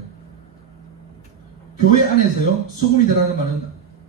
교회 안에서요, 소금이 되라는 말은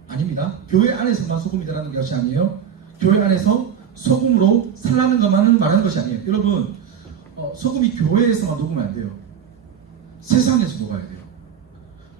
아닙니다. 교회 안에서만 소금이 되라는 것이 아니에요. 교회 안에서 소금으로 살라는 것만은 말하는 것이 아니에요. 여러분, 소금이 교회에서만 녹으면 안 돼요. 세상에서 녹아야 돼요.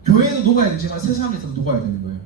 교회도 녹아야 되지만 세상에서 녹아야 되는 거예요.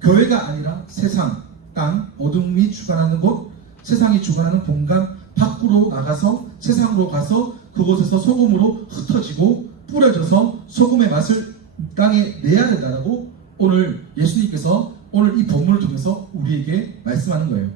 교회가 아니라 세상, 땅, 어둠이 주관하는 곳, 세상이 주관하는 공간 밖으로 나가서 세상으로 가서 그곳에서 소금으로 흩어지고 뿌려져서 소금의 맛을 땅에 내야 된다라고 오늘 예수님께서 오늘 이 본문을 통해서 우리에게 말씀하는 거예요.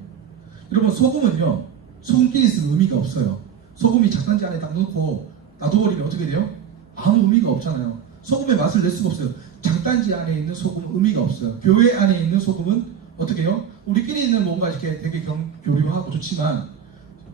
여러분, 소금은요, 소금끼리 있으면 의미가 없어요. 소금이 작단지 안에 딱 넣고 놔둬버리면 어떻게 돼요? 아무 의미가 없잖아요. 소금의 맛을 낼 수가 없어요. 장단지 안에 있는 소금은 의미가 없어요. 교회 안에 있는 소금은 어떻게 해요? 우리끼리 있는 뭔가 이렇게 되게 교류하고 좋지만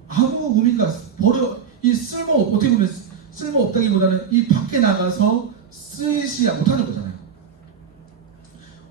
아무 의미가 어떻게 보면 쓸모 없다기보다는 이 밖에 나가서 쓰이지 못하는 거잖아요.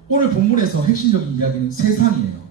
오늘 본문에서 핵심적인 이야기는 세상이에요.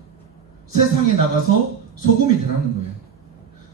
세상에 나가서 소금이 되라는 거예요.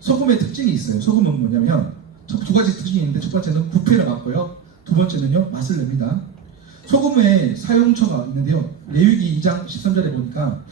소금의 특징이 있어요. 소금은 뭐냐면 두 가지 특징이 있는데, 첫 번째는 부패를 막고요. 두 번째는요, 맛을 냅니다. 소금의 사용처가 있는데요. 레위기 2장 13절에 보니까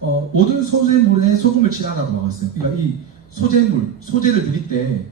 모든 소재물에 소금을 칠하라고 나왔어요. 그러니까 이 소재를 드릴 때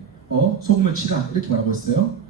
소금을 칠하 이렇게 말하고 있어요.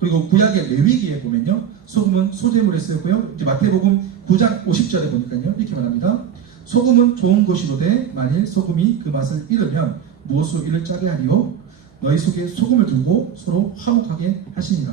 그리고 구약의 레위기에 보면요, 소금은 소재물에 쓰였고요. 이제 마태복음 9장 50절에 보니까요, 이렇게 말합니다. 소금은 좋은 것이로되 만일 소금이 그 맛을 잃으면 무엇으로 이를 짜게 하리요? 너희 속에 소금을 두고 서로 화목하게 하시니라.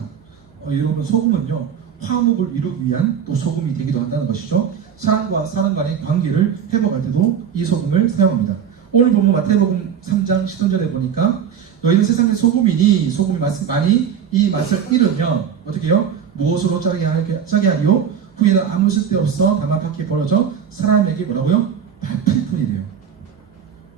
여러분, 소금은요, 화목을 이루기 위한 또 소금이 되기도 한다는 것이죠. 사람과 사람 간의 관계를 회복할 때도 이 소금을 사용합니다. 오늘 본문 마태복음 3장 13절에 보니까 너희는 세상의 소금이니 소금의 많이 이 맛을 잃으면 어떻게 해요? 무엇으로 짜게 하리요? 후에는 아무 쓸데없어 다만 밖에 벌어져 사람에게 뭐라고요? 밟힐 뿐이래요.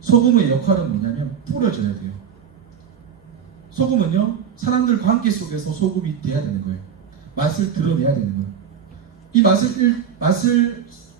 소금의 역할은 뭐냐면 뿌려져야 돼요. 소금은요, 사람들 관계 속에서 소금이 돼야 되는 거예요. 맛을 드러내야 되는 거예요.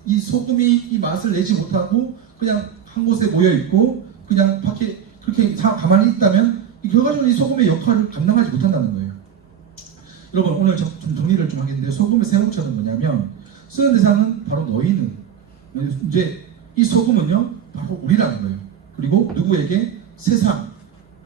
이 소금이 이 맛을 내지 못하고 그냥 한 곳에 모여 있고 그냥 밖에 그렇게 가만히 있다면 결과적으로 이 소금의 역할을 감당하지 못한다는 거예요. 여러분, 오늘 좀 정리를 좀 하겠는데, 소금의 세우처는 뭐냐면 쓰는 대상은 바로 너희는, 이제 이 소금은요 바로 우리라는 거예요. 그리고 누구에게? 세상,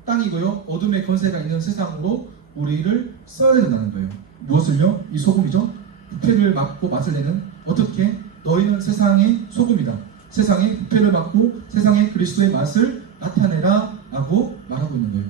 땅이고요, 어둠의 권세가 있는 세상으로 우리를 써야 된다는 거예요. 무엇을요? 이 소금이죠. 부패를 막고 맛을 내는, 어떻게? 너희는 세상의 소금이다. 세상의 부패를 막고 세상의 그리스도의 맛을 나타내라 라고 말하고 있는 거예요.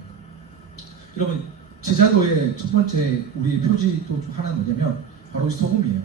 여러분, 제자도의 첫 번째 우리 표지 또 하나는 뭐냐면 바로 이 소금이에요.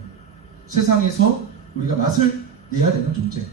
세상에서 우리가 맛을 내야 되는 존재.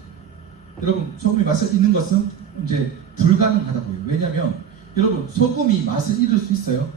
여러분, 소금이 맛을 잃는 것은 이제 불가능하다고요. 왜냐하면 여러분, 소금이 맛을 잃을 수 있어요?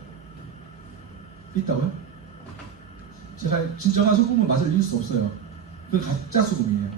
있다고요? 제가 진정한 소금은 맛을 잃을 수 없어요. 그건 가짜 소금이에요.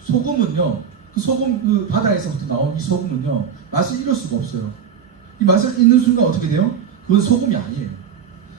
소금은요, 그 바다에서부터 나온 이 소금은요, 맛을 잃을 수가 없어요. 이 맛을 잃는 순간 어떻게 돼요? 그건 소금이 아니에요.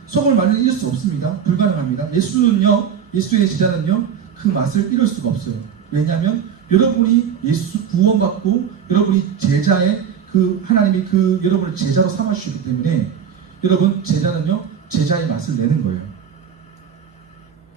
소금을 많이 잃을 수 없습니다. 불가능합니다. 예수의 제자는요, 그 맛을 잃을 수가 없어요. 왜냐하면 여러분이 예수 구원받고 여러분이 제자의 하나님이 여러분을 제자로 삼아주셨기 때문에 여러분, 제자는요, 제자의 맛을 내는 거예요.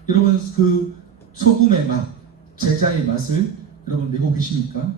여러분, 그 소금의 맛, 제자의 맛을 여러분 내고 계십니까?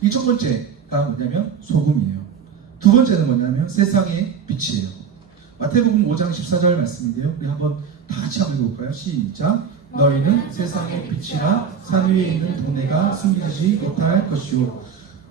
이 첫 번째가 뭐냐면 소금이에요. 두 번째는 뭐냐면 세상의 빛이에요. 마태복음 5장 14절 말씀인데요. 우리 한번 다 같이 한번 읽어볼까요? 시작. 너희는 세상의 빛이라 산 위에 있는 동네가 숨기지 못할 것이오.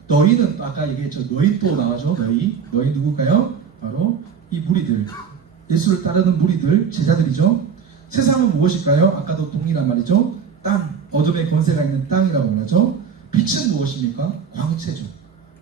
너희는 아까 얘기했죠. 너희 또 나와죠. 너희 누굴까요? 바로 이 무리들, 예수를 따르는 무리들, 제자들이죠. 세상은 무엇일까요? 아까도 동이란 말이죠. 땅, 어둠의 권세가 있는 땅이라고 말하죠. 빛은 무엇입니까? 광채죠.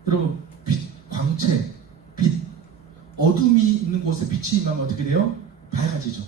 여러분, 빛, 광채, 빛. 어둠이 있는 곳에 빛이 임하면 어떻게 돼요? 밝아지죠.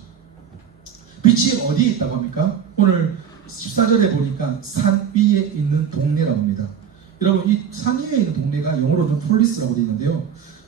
빛이 어디에 있다고 합니까? 오늘 14절에 보니까 산 위에 있는 동네라고 합니다. 여러분, 이 산 위에 있는 동네가 영어로는 폴리스라고 되어 있는데요.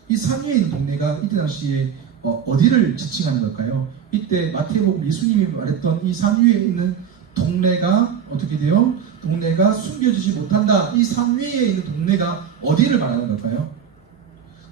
이 산 위에 있는 동네가 이때 당시에 어디를 지칭하는 걸까요? 이때 마태복음 예수님이 말했던 이 산 위에 있는 동네가 어떻게 돼요? 동네가 숨겨지지 못한다. 이 산 위에 있는 동네가 어디를 말하는 걸까요?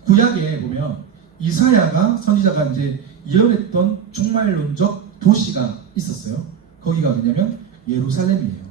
구약에 보면 이사야가 선지자가 이제 예언했던 종말론적 도시가 있었어요. 거기가 어디냐면 예루살렘이에요.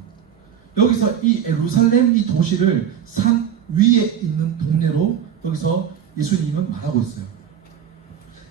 여기서 이 예루살렘 이 도시를 산 위에 있는 동네로 여기서 예수님은 말하고 있어요.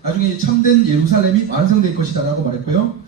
나중에 참된 예루살렘이 완성될 것이다 라고 말했고요.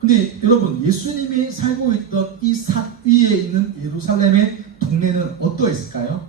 근데 여러분, 예수님이 살고 있던 이 산 위에 있는 예루살렘의 동네는 어떠했을까요?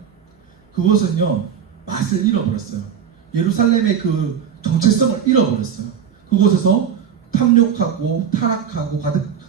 그곳은요, 맛을 잃어버렸어요. 예루살렘의 그 정체성을 잃어버렸어요. 그곳에서 탐욕하고 타락하고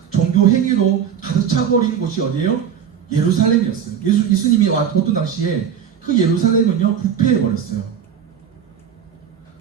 종교 행위로 가득 차버린 곳이 어디예요? 예루살렘이었어요. 예수님이 왔던 당시에 그 예루살렘은요, 부패해버렸어요.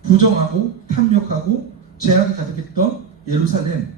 부정하고 탐욕하고 죄악이 가득했던 예루살렘,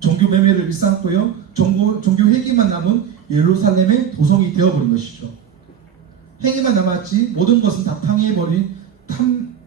종교 매매를 일삼고요, 종교 행위만 남은 예루살렘의 도성이 되어버린 것이죠. 행위만 남았지 모든 것은 다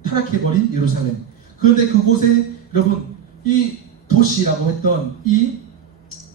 타락해버린 예루살렘. 그런데 그곳에 여러분, 이 도시라고 했던 이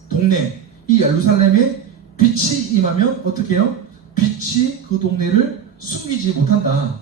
동네, 이 예루살렘에 빛이 임하면 어떻게 해요? 빛이 그 동네를 숨기지 못한다.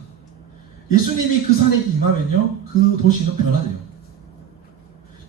예수님이 그 산에 임하면요, 그 도시는 변화돼요.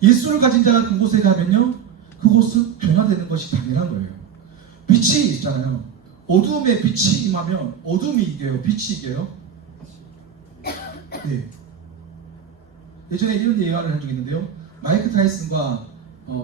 예수를 가진 자가 그곳에 가면요, 그곳은 변화되는 것이 당연한 거예요. 빛이 있잖아요. 어둠에 빛이 임하면 어둠이 이겨요? 빛이 이겨요? 네. 예전에 이런 예화를 한 적이 있는데요. 마이크 타이슨과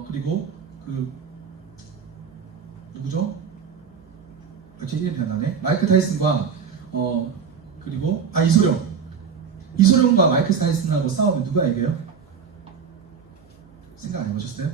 그리고 그 누구죠? 제 이름이 안 나네. 마이크 타이슨과 그리고 이소룡과 마이크 타이슨하고 싸우면 누가 이겨요? 생각 안 해보셨어요?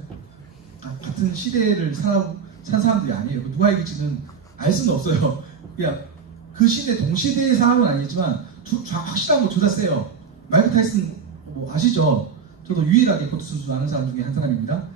같은 시대를 산 사람들이 아니에요. 누가 이길지는 알 수는 없어요. 그냥 그 시대 동시대의 사람은 아니지만 확실한 거 둘 다 세요. 마이크 타이슨 뭐 아시죠? 저도 유일하게 고투 선수 아는 사람 중에 한 사람입니다.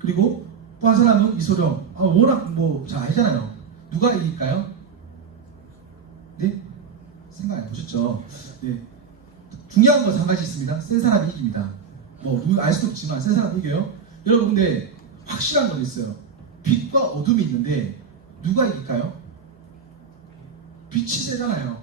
그리고 또 한 사람은 이소룡. 워낙 뭐 잘 알잖아요. 누가 이길까요? 네? 생각 안 해보셨죠? 네. 중요한 것은 한 가지 있습니다. 센 사람이 이깁니다. 뭐 알 수도 없지만 센 사람이 이겨요. 여러분, 근데 확실한 건 있어요. 빛과 어둠이 있는데 누가 이길까요? 빛이 세잖아요.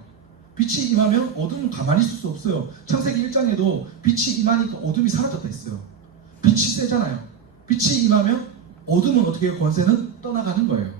빛이 임하면 어둠은 가만히 있을 수 없어요. 창세기 1장에도 빛이 임하니까 어둠이 사라졌다 했어요. 빛이 세잖아요. 빛이 임하면 어둠은 어떻게 해요? 권세는 떠나가는 거예요.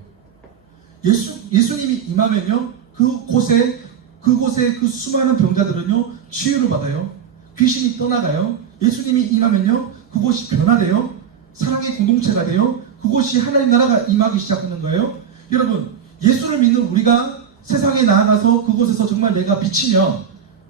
예수님이 임하면요, 그곳에 그 수많은 병자들은요, 치유를 받아요. 귀신이 떠나가요. 예수님이 임하면요, 그곳이 변화돼요. 사랑의 공동체가 돼요. 그곳이 하나님 나라가 임하기 시작하는 거예요. 여러분, 예수를 믿는 우리가 세상에 나아가서 그곳에서 정말 내가 비치면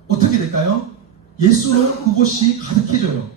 어떻게 될까요? 예수로 그곳이 가득해져요.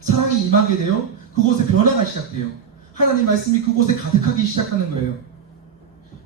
사랑이 임하게 돼요. 그곳에 변화가 시작돼요. 하나님 말씀이 그곳에 가득하기 시작하는 거예요.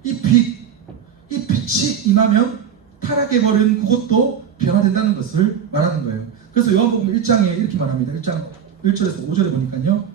이 빛이 임하면 타락해버린 그곳도 변화된다는 것을 말하는 거예요. 그래서 요한복음 1장에 이렇게 말합니다. 1장 1절에서 5절에 보니까요,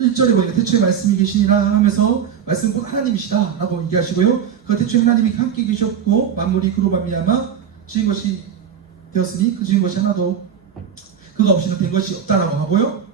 1절에 보니까 태초에 말씀이 계시니라 하면서 말씀은 곧 하나님이시다 라고 얘기하시고요, 그 태초에 하나님이 함께 계셨고 만물이 그로 말미암아 지은 것이 되었으니 그 지은 것이 하나도 그가 없이는 된 것이 없다라고 하고요,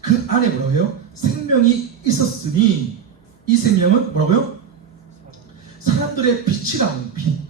그 안에 뭐라고 해요? 생명이 있었으니 이 생명은 뭐라고요? 사람들의 빛이라는 빛.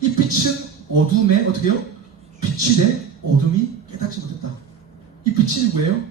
이 빛은 어둠에 어떻게 해요? 빛이 돼 어둠이 깨닫지 못했다. 이 빛이 누구예요?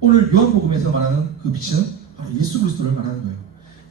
오늘 요한복음에서 말하는 그 빛은 바로 예수 그리스도를 말하는 거예요.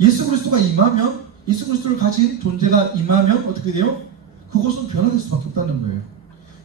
예수 그리스도가 임하면, 예수 그리스도를 가진 존재가 임하면 어떻게 돼요? 그것은 변화될 수밖에 없다는 거예요.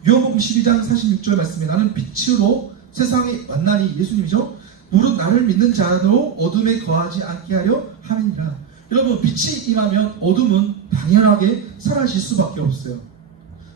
요한복음 12장 46절 말씀에 나는 빛으로 세상에 왔나니, 예수님이죠? 무릇 나를 믿는 자도 어둠에 거하지 않게 하려 함이니라. 여러분, 빛이 임하면 어둠은 당연하게 사라질 수밖에 없어요.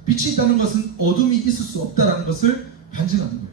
빛이 있다는 것은 어둠이 있을 수 없다는 것을 반증하는 거예요.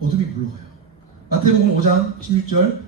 어둠이 물러가요. 마태복음 5장 15절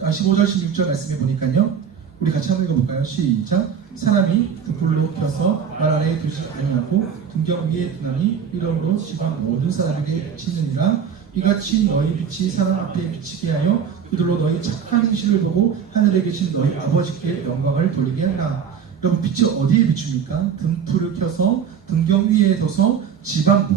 16절 말씀해 보니까요, 우리 같이 한번 읽어볼까요? 시작. 사람이 등불로 켜서 말 아래에 두지 아니하고 등경 위에 두나니 이러므로 지방 모든 사람에게 비치느니라. 이같이 너희 빛이 사람 앞에 비치게 하여 그들로 너희 착한 행실을 보고 하늘에 계신 너희 아버지께 영광을 돌리게 하라. 여러분, 빛이 어디에 비춥니까? 등불을 켜서 등경 위에 둬서 지방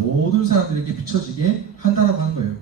모든 사람들에게 비춰지게 한다라고 하는 거예요.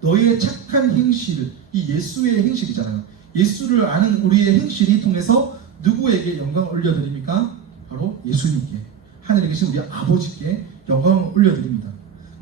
너희의 착한 행실, 이 예수의 행실이잖아요. 예수를 아는 우리의 행실이 통해서 누구에게 영광을 올려드립니까? 바로 예수님께, 하늘에 계신 우리 아버지께 영광을 올려드립니다.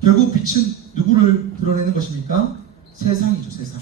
결국 빛은 누구를 드러내는 것입니까? 세상이죠, 세상.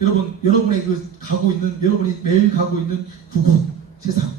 여러분의 여러분이 매일 가고 있는 그곳, 세상.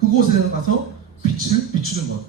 그곳에 가서 빛을 비추는 것.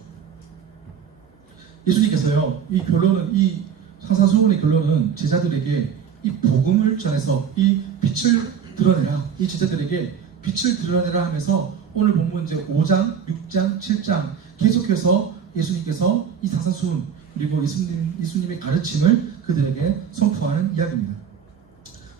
예수님께서요, 이 결론은, 이 산산수훈의 결론은 제자들에게 이 복음을 전해서 이 빛을 드러내라, 이 제자들에게 빛을 드러내라 하면서 오늘 본문 이제 5장, 6장, 7장 계속해서 예수님께서 이 산산수훈 그리고 예수님의 가르침을 그들에게 선포하는 이야기입니다.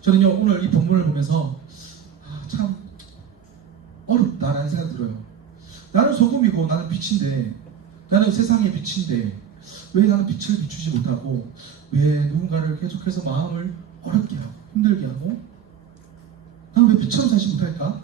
저는요, 오늘 이 본문을 보면서 참 어렵다라는 생각이 들어요. 나는 소금이고 나는 빛인데, 나는 세상의 빛인데 왜 나는 빛을 비추지 못하고, 왜 누군가를 계속해서 마음을 어렵게 하고 힘들게 하고, 나는 왜 빛처럼 살지 못할까?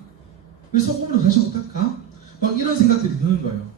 왜 소금으로 살지 못할까? 막 이런 생각들이 드는 거예요.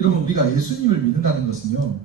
여러분, 우리가 예수님을 믿는다는 것은요,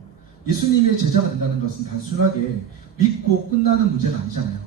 예수님의 제자가 된다는 것은 단순하게 믿고 끝나는 문제가 아니잖아요.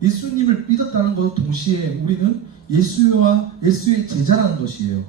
예수님을 믿었다는 것 동시에 우리는 예수의 제자라는 것이에요.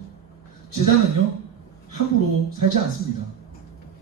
제자는요, 함부로 살지 않습니다.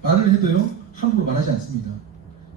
말을 해도요, 함부로 말하지 않습니다.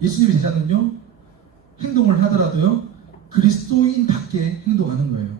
예수님의 제자는요, 행동을 하더라도요, 그리스도인답게 행동하는 거예요.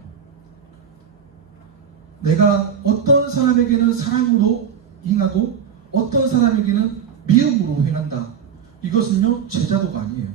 내가 어떤 사람에게는 사랑으로 행하고 어떤 사람에게는 미움으로 행한다. 이것은요, 제자도가 아니에요.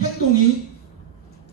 행동이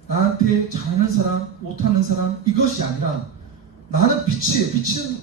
나한테 잘하는 사람, 못하는 사람, 이것이 아니라 나는 빛이에요. 빛은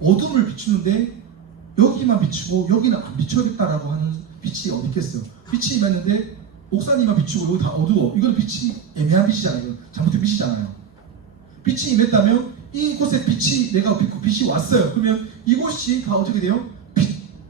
어둠을 비추는데 여기만 비추고 여기는 안 비춰야겠다라고 하는 빛이 어디 있겠어요. 빛이 임했는데 목사님만 비추고 여기 다 어두워. 이건 빛이 애매한 빛이잖아요. 잘못된 빛이잖아요. 빛이 임했다면 이곳에 빛이, 내가 빛이 왔어요. 그러면 이곳이 다 어떻게 돼요?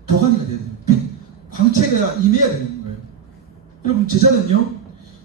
도가니가 돼야 돼요. 광채가 임해야 되는 거예요. 여러분, 제자는요,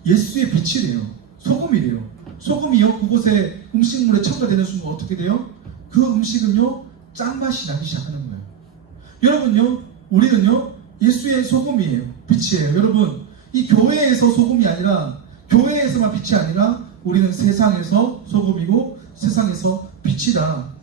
예수의 빛이래요. 소금이래요. 소금이요, 그곳에 음식물에 첨가되는 순간 어떻게 돼요? 그 음식은요, 짠맛이 나기 시작하는 거예요. 여러분요, 우리는요, 예수의 소금이에요. 빛이에요. 여러분, 이 교회에서 소금이 아니라, 교회에서만 빛이 아니라 우리는 세상에서 소금이고 세상에서 빛이다.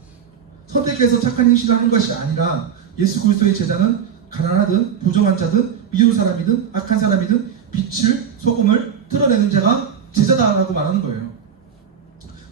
선택해서 착한 행실을 하는 것이 아니라 예수 그리스도의 제자는 가난하든 부정한 자든 미운 사람이든 악한 사람이든 빛을, 소금을 드러내는 자가 제자다라고 말하는 거예요.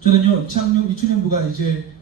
저는요, 이춘년부가 이제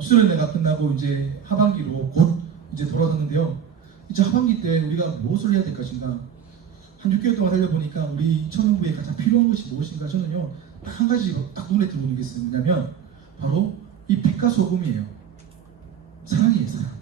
수련회가 끝나고 이제 하반기로 곧 이제 돌아가는데요. 이제 하반기 때 우리가 무엇을 해야 될 것인가? 한 6개월 동안 살려보니까 우리 청년부에 가장 필요한 것이 무엇인가? 저는요, 딱 한 가지 딱 눈에 들어오는 게 있어요. 뭐냐면 바로 이 빛과 소금이에요. 사랑이에요, 사랑.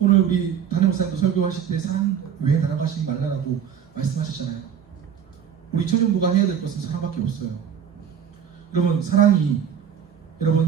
오늘 우리 담임 목사님도 설교하실 때 사랑 왜 나눠가시지 말라라고 말씀하셨잖아요. 우리 청년부가 해야 될 것은 사랑밖에 없어요. 여러분, 이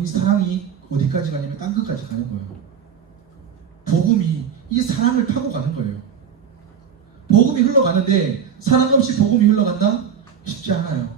사랑이 어디까지 가냐면 땅 끝까지 가는 거예요. 복음이 이 사랑을 타고 가는 거예요. 복음이 흘러가는데 사랑 없이 복음이 흘러간다? 쉽지 않아요.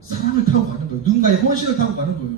사랑을 타고 가는 거예요. 누군가의 헌신을 타고 가는 거예요.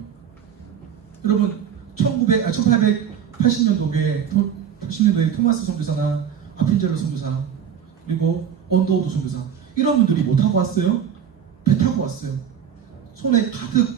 여러분, 1880년도에 토마스 선교사나 아핀젤로 선교사, 그리고 언더우드 선교사, 이런 분들이 뭐 타고 왔어요? 배 타고 왔어요. 손에 가득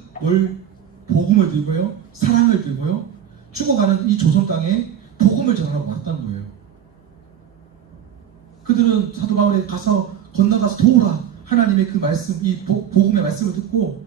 복음을 들고요, 사랑을 들고요, 죽어가는 이 조선 땅에 복음을 전하고 왔다는 거예요. 그들은 사도 바울에 가서 건너가서 도우라, 하나님의 그 말씀, 이 복음의 말씀을 듣고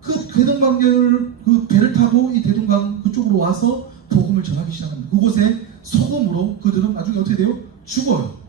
그 대동강을 그 배를 타고 이 대동강 그쪽으로 와서 복음을 전하기 시작합니다. 그곳에 소금으로 그들은 나중에 어떻게 돼요? 죽어요.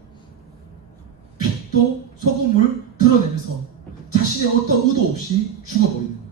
빛도 소금을 드러내면서 자신의 어떤 의도 없이 죽어버리는 거예요.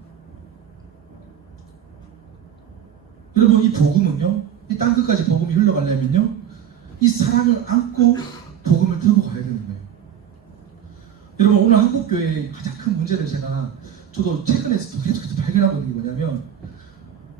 여러분, 이 복음은요, 이 땅끝까지 복음이 흘러가려면요, 이 사랑을 안고 복음을 들고 가야 되는 거예요. 여러분, 오늘 한국교회의 가장 큰 문제를 저도 최근에 계속해서 발견하고 있는 게 뭐냐면,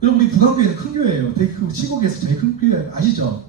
여러분, 우리 북한교회는 큰 교회예요. 되게 시국에서 제일 큰 교회 아시죠?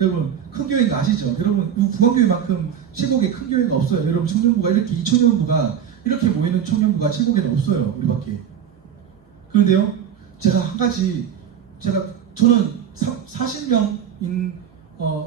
여러분, 큰 교회인 거 아시죠? 여러분, 북한교회만큼 시국에 큰 교회가 없어요. 여러분, 청년부가 이렇게 2,000년부가 이렇게 모이는 청년부가 시국에는 없어요. 우리밖에. 그런데요, 제가 한 가지, 저는 40명인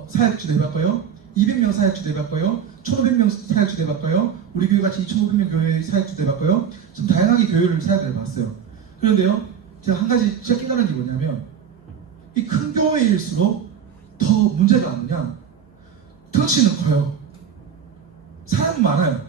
사역주도 해봤고요, 200명 사역주도 해봤고요, 1,500명 사역주도 해봤고요, 우리 교회 같이 2,500명 교회 사역주도 해봤고요. 좀 다양하게 교회를 사역을 해봤어요. 그런데요, 제가 한 가지 제가 깨달은 게 뭐냐면, 이 큰 교회일수록 더 문제가 뭐냐, 덩치는 커요, 사람 많아요.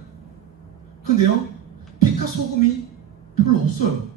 근데요, 빛과 소금이 별로 없어요.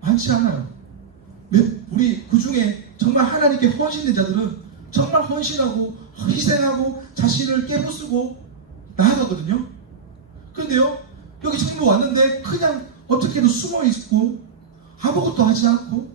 많지 않아요. 우리 그 중에 정말 하나님께 헌신된 자들은 정말 헌신하고 희생하고 자신을 깨부수고 나아가거든요. 그런데요, 여기 친구 왔는데 그냥 어떻게든 숨어 있고 아무것도 하지 않고,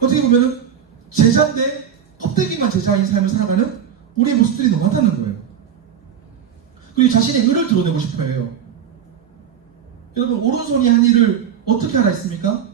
어떻게 보면은 제자인데 껍데기만 제자인 삶을 살아가는 우리의 모습들이 너무 많다는 거예요. 그리고 자신의 의를 드러내고 싶어 해요. 여러분, 오른손이 한 일을 어떻게 하라 했습니까?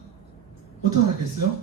어떻게 하라 했어요?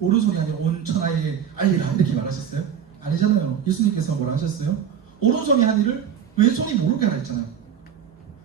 오른손이 아니라 온 천하에 알리라 이렇게 말하셨어요? 아니잖아요. 예수님께서 뭐라 하셨어요? 오른손이 한 일을 왼손이 모르게 하라 했잖아요.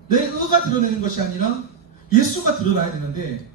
내 의가 드러내는 것이 아니라 예수가 드러나야 되는데,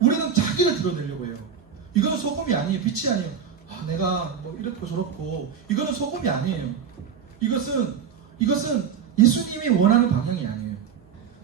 우리는 자기를 드러내려고 해요. 이거는 소금이 아니에요. 빛이 아니에요. 내가 뭐 이렇고 저렇고, 이거는 소금이 아니에요. 이것은 예수님이 원하는 방향이 아니에요.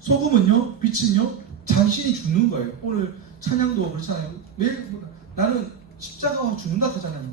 소금은요, 빛은요, 자신이 죽는 거예요. 오늘 찬양도 그렇잖아요. 매일 나는 십자가와 죽는다 하잖아요.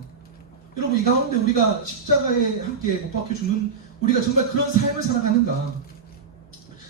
여러분, 이 가운데 우리가 십자가에 함께 못 박혀 죽는, 우리가 정말 그런 삶을 살아가는가?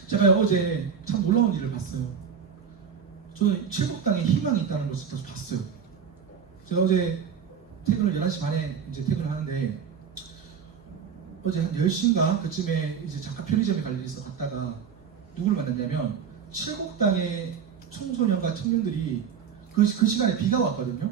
제가 어제 참 놀라운 일을 봤어요. 저는 칠곡당에 희망이 있다는 것을 봤어요. 제가 어제 퇴근을 11시 반에 이제 퇴근을 하는데, 어제 한 10시인가 그쯤에 이제 잠깐 편의점에 갈 일이 있어 갔다가 누구를 만났냐면, 칠곡당의 청소년과 청년들이 그 시간에 비가 왔거든요.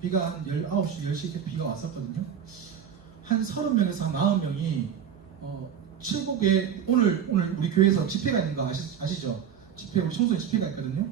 비가 한 9시, 10시 이렇게 비가 왔었거든요. 한 30명에서 한 40명이 칠곡에 오늘 우리 교회에서 집회가 있는 거 아시죠? 집회, 우리 청소년 집회가 있거든요.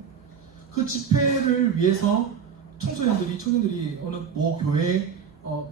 그 집회를 위해서 청년들이 어느 모 교회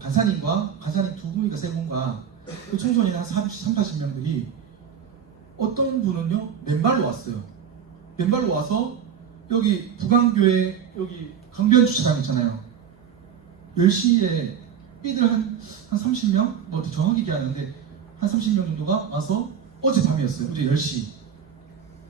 간사님과 간사님 2분인가 3분과 그 청소년 한 30-40명들이, 어떤 분은요 맨발로 왔어요. 맨발로 와서 여기 북한교회 여기 강변 주차장 있잖아요. 10시에 삐들 한 30명? 뭐 정확히 기억하는데 한 30명 정도가 와서, 어젯밤이었어요. 어제 10시.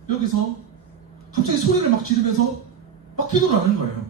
여기서 갑자기 소리를 막 지르면서 막 기도를 하는 거예요.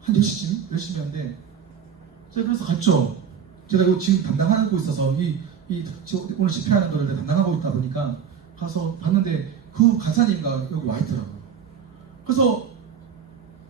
한 10시쯤? 10시였는데 제가 그래서 갔죠. 제가 이거 지금 담당하고 있어서 오늘 집회하는 거를 담당하고 있다 보니까 가서 봤는데, 그 간사님과 여기 와 있더라고요. 그래서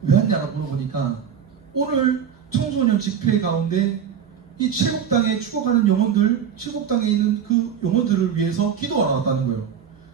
왜 왔냐고 물어보니까, 오늘 청소년 집회 가운데 이 칠곡당에 죽어가는 영혼들, 칠곡당에 있는 그 영혼들을 위해서 기도하러 왔다는 거예요.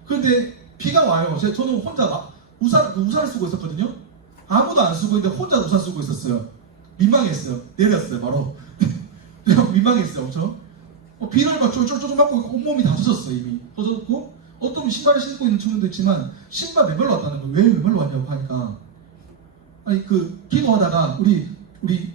그런데 비가 와요. 저는 혼자 우산을 쓰고 있었거든요. 아무도 안 쓰고 있는데 혼자 우산 쓰고 있었어요. 민망했어요. 내렸어요, 바로. 민망했어요, 엄청. 비를 막 쫄쫄쫄 맞고 온몸이 다 젖었어요. 이미 젖었고, 어떤 신발을 신고 있는 친구도 있지만 신발 맨발로 왔다는 거예요. 왜 맨발로 왔냐고 하니까, 아니 기도하다가 우리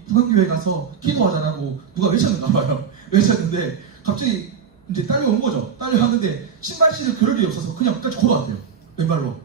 북한교회 가서 기도하자라고 누가 외쳤는가 봐요. 외쳤는데 갑자기 이제 딸려온 거죠. 딸려왔는데 신발 신을 그럴 일이 없어서 그냥 끝까지 걸어왔대요. 맨발로.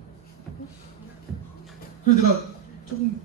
그래서 내가 조금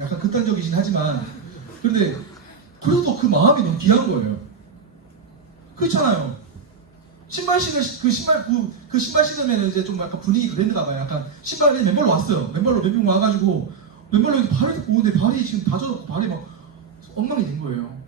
약간 극단적이긴 하지만, 그런데 그래도 그 마음이 너무 귀한 거예요. 그렇잖아요. 신발 신으면 이제 좀 약간 분위기가 그랬는가 봐요. 약간 신발이 맨발로 왔어요. 맨발로 몇 명 와가지고, 맨발로 발을 딛고 오는데 발이 지금 다 젖었고 발이 막 엉망이 된 거예요.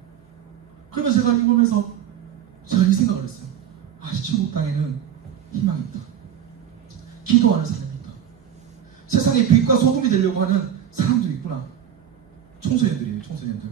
그러면서 제가 이거 보면서 제가 이 생각을 했어요. 칠곡 땅에는 희망이 있다. 기도하는 사람이 있다. 세상에 빛과 소금이 되려고 하는 사람들이 있구나. 청소년들이에요. 청소년들.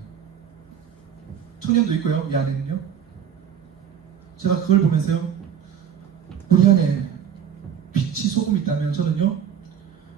청년도 있고요. 이 안에는요. 제가 그걸 보면서요. 우리 안에 빛이 소금이 있다면 저는요.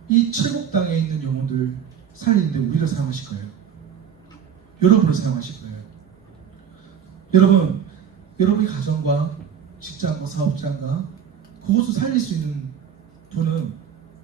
이 칠곡당에 있는 영혼들 살리는데 우리를 사용하실 거예요. 여러분을 사용하실 거예요. 여러분, 여러분의 가정과 직장과 사업장과 그것을 살릴 수 있는 분은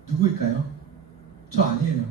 누구일까요? 저 아니에요.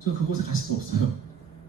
저 그곳에 갈 수도 없어요.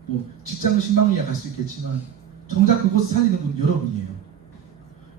뭐 직장은 신방이야 갈 수 있겠지만 정작 그곳을 살리는 분 여러분이에요.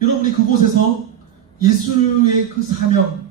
여러분이 그곳에서 예수의 그 사명,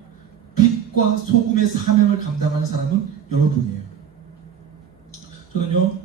빛과 소금의 사명을 감당하는 사람은 여러분이에요. 저는요,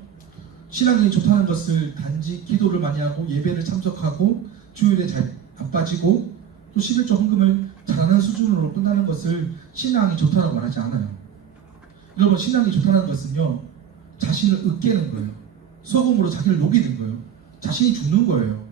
신앙이 좋다는 것을 단지 기도를 많이 하고 예배를 참석하고 주일에 잘 안 빠지고 또 11조 헌금을 잘하는 수준으로 끝나는 것을 신앙이 좋다고 말하지 않아요. 여러분, 신앙이 좋다는 것은요, 자신을 으깨는 거예요. 소금으로 자기를 녹이는 거예요. 자신이 죽는 거예요.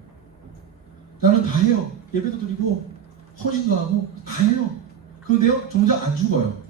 나는 다 해요. 예배도 드리고 헌신도 하고 다 해요. 그런데요, 정작 안 죽어요.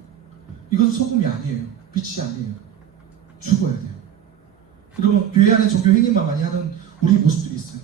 이것은 소금이 아니에요. 빛이 아니에요. 죽어야 돼요. 여러분, 교회 안에 종교 행위만 많이 하는 우리 모습들이 있어요.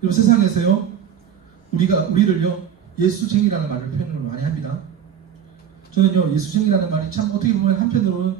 여러분, 세상에서요, 우리를요, 예수쟁이라는 말을 표현을 많이 합니다. 저는요, 예수쟁이라는 말이 참 어떻게 보면 한편으로는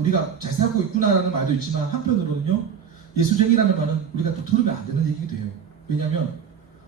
우리가 잘 살고 있구나라는 말도 있지만 한편으로는요, 예수쟁이라는 말은 우리가 또 들으면 안 되는 얘기도 해요. 왜냐하면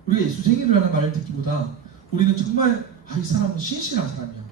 우리가 예수쟁이라는 말을 듣기보다 우리는 정말 이 사람은 신실한 사람이야.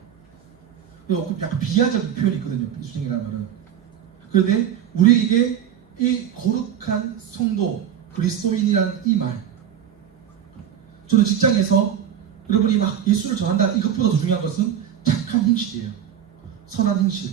약간 비하적인 표현이 있거든요. 예수쟁이라는 말은. 그런데 우리에게 이 거룩한 성도 그리스도인이라는 이 말, 저는 직장에서 여러분이 막 예수를 전한다, 이것보다 더 중요한 것은 착한 행실이에요. 선한 행실.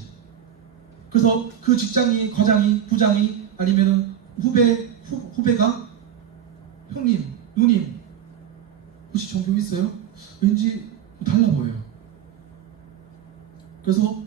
그래서 그 직장이, 과장이, 부장이, 아니면은 후배가 형님, 누님, 혹시 종교 있어요? 왠지 달라 보여요. 그래서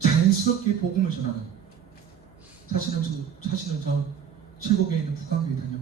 자연스럽게 복음을 전하는. 사실은 저 칠곡에 있는 북한교회 다녀.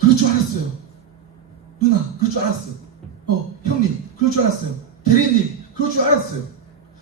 그럴 줄 알았어요. 누나, 그럴 줄 알았어. 형님, 그럴 줄 알았어요. 대리님, 그럴 줄 알았어요.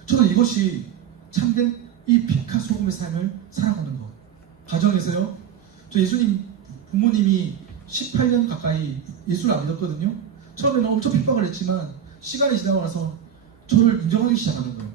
저는 이것이 참된 이 빛과 소금의 삶을 살아가는 것. 가정에서요, 저 예수님 부모님이 18년 가까이 예수를 안 믿었거든요. 처음에는 엄청 핍박을 했지만 시간이 지나고 나서 저를 인정하기 시작하는 거예요.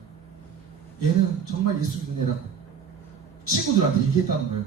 얘는 정말 예수 믿는 애라고 친구들한테 얘기했다는 거예요.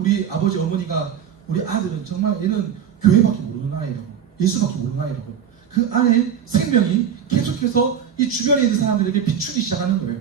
우리 아버지 어머니가 우리 아들은 정말 얘는 교회밖에 모르는 아이라고, 예수밖에 모르는 아이라고. 그 안에 생명이 계속해서 이 주변에 있는 사람들에게 비추기 시작하는 거예요.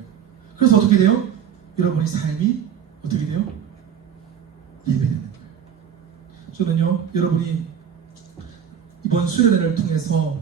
그래서 어떻게 돼요? 여러분의 삶이 어떻게 돼요? 예배되는 거예요. 저는요, 여러분이 이번 수련회를 통해서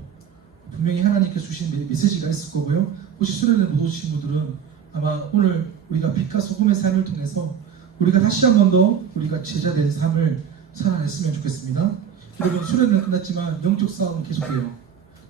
분명히 하나님께서 주신 메시지가 있을 거고요. 혹시 수련회 못 오신 분들은 아마 오늘 우리가 빛과 소금의 삶을 통해서 우리가 다시 한 번 더 우리가 제자된 삶을 살아냈으면 좋겠습니다. 여러분, 수련회는 끝났지만 영적 싸움은 계속해요.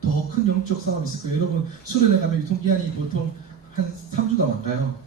더 큰 영적 싸움이 있을 거예요. 여러분, 수련회 가면 유통기한이 보통 한 3주가 안 가요.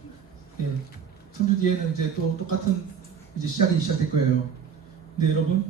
예, 3주 뒤에는 이제 또 똑같은 이제 시작이 시작될 거예요. 근데 여러분,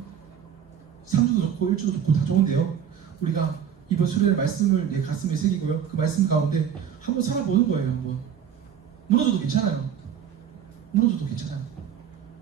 3주도 좋고 1주도 좋고 다 좋은데요, 우리가 이번 수련회 말씀을 내 가슴에 새기고요, 그 말씀 가운데 한번 살아보는 거예요. 한번 무너져도 괜찮아요. 무너져도 괜찮아요.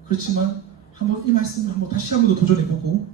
그렇지만 한번 이 말씀을 한번 다시 한 번 더 도전해보고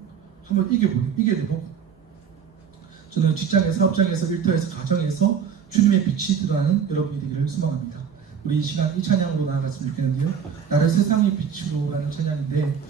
한번 이겨내보고. 저는 직장에서, 사업장에서, 일터에서, 가정에서 주님의 빛이 드러나는 여러분이 되기를 소망합니다. 우리 이 시간 이 찬양으로 나아갔으면 좋겠는데요, 나를 세상의 빛으로 라는 찬양인데,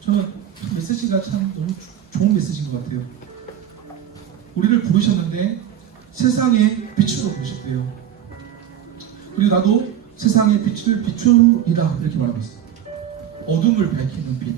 저는 메시지가 참 너무 좋은 메시지인 것 같아요. 우리를 부르셨는데 세상의 빛으로 부르셨대요. 그리고 나도 세상의 빛을 비추리라 이렇게 말하고 있어요. 어둠을 밝히는 빛,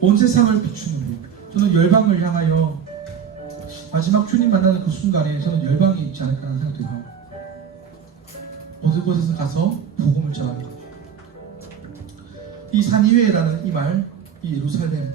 온 세상을 비추는 빛. 저는 열방을 향하여 마지막 주님 만나는 그 순간에 저는 열방이 있지 않을까 하는 생각이 들어요. 어느 곳에서 가서 복음을 전하는 것. 이 산이웨라는 이 말, 이 예루살렘,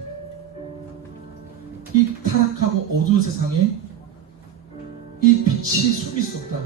이 타락하고 어두운 세상에 이 빛이 숨길 수 없다.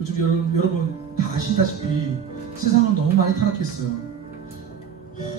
요즘 여러분 다 아시다시피 세상은 너무 많이 타락했어요.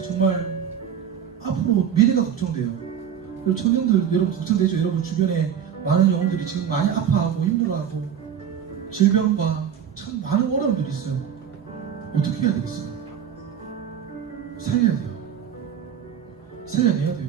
정말 앞으로 미래가 걱정돼요. 그리고 청년들 여러분 걱정되죠. 여러분 주변에 많은 영혼들이 지금 많이 아파하고 힘들어하고 질병과 참 많은 어려움들이 있어요. 어떻게 해야 되겠어요? 살려야 돼요. 살려내야 돼요.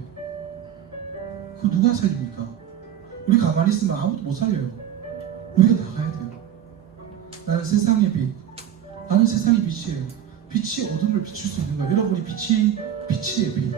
그 누가 살립니까? 우리 가만히 있으면 아무도 못 살려요. 우리가 나가야 돼요. 나는 세상의 빛. 나는 세상의 빛이에요. 빛이 어둠을 비출 수 있는 거예요. 여러분이 빛이에요. 빛.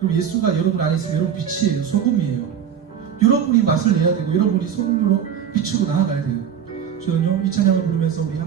그리고 예수가 여러분 안에 있으면 여러분 빛이에요. 소금이에요. 여러분이 맛을 내야 되고 여러분이 소금으로 비추고 나아가야 돼요. 저는요 이 찬양을 부르면서 우리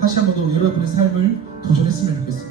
다시 한번 더 여러분의 삶을 도전했으면 좋겠어요.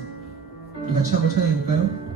우리 같이 한번 찬양해 볼까요?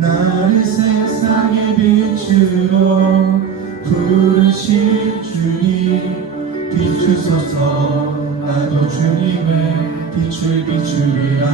나를 세상의 빛으로 부르신 주님 비추소서. 나도 주님을 빛을 비추리라.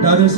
나를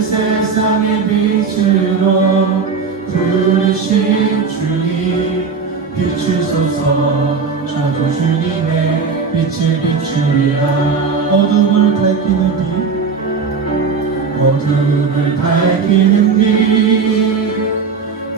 세상의 빛으로 부르신 주님 비추소서. 저도 주님의 빛을 비추리라. 어둠을 밝히는 빛,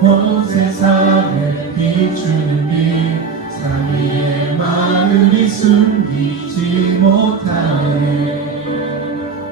온 세상을 비추는 빛, 삼위의 마음이 숨기지 못하네.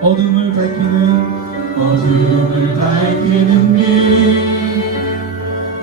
어둠을 밝히는 빛,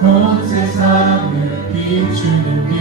온 세상을 비추는 빛,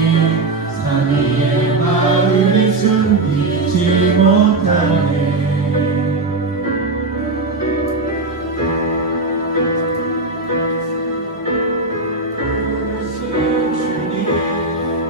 삼위의 마음이 숨기지 못하네.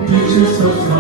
비추소서.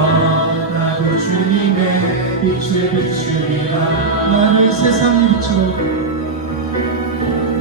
나도 주님의 빛을 비추리라.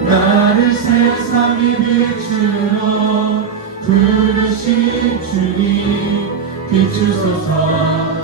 나를 세상의 빛으로 부르신 주님 비추소서.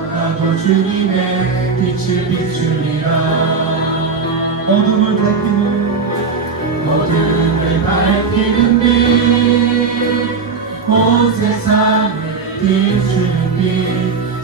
나도 주님의 빛을 비추리라. 어둠을 밝히는 빛, 온 세상을 비추는 빛,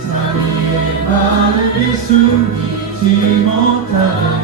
삼위의 마음이 숨기지 못하네.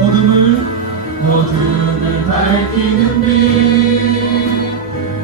어둠을 밝히는 빛,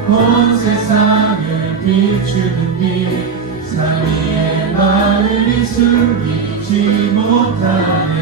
온 세상을 비추는 빛, 삼위의 마음이 숨기지 못하네.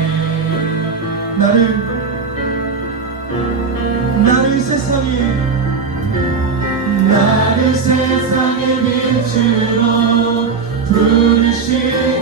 나를 세상의 빛으로 부르신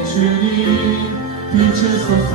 주님 비추소서.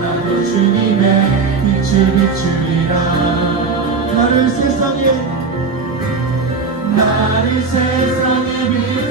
나도 주님의 빛을 비추리라. 나를 세상의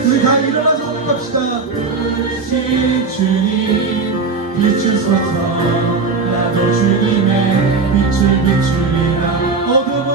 우리 다 빛으로 일어나서 고백합시다. 부르신 주님 비추소서. 나도 주님의 빛을 비추리라. 어둠을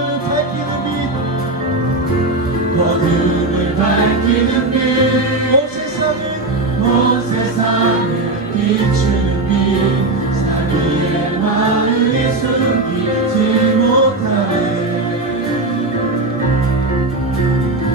밝히는 빛, 온 세상을 비추는 빛, 삼위의 마음이 숨기지 못하네.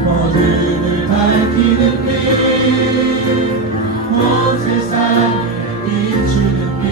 어둠을 밝히는 빛, 온 세상을 비추는 빛,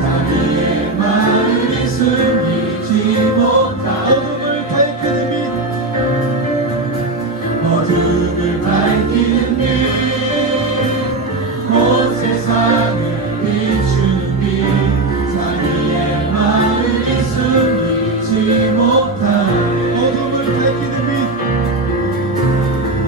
삼위의 마음이 숨기지 못하네. 어둠을 밝히는 빛, 온 세상을 비추는 빛, 삼위의 마음이 숨기지 못하네.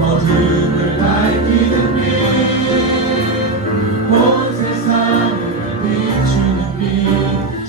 어둠을 밝히는 빛, 온 세상을 비추는 빛,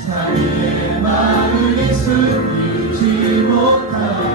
삼위의 마음이 숨기지 못하네.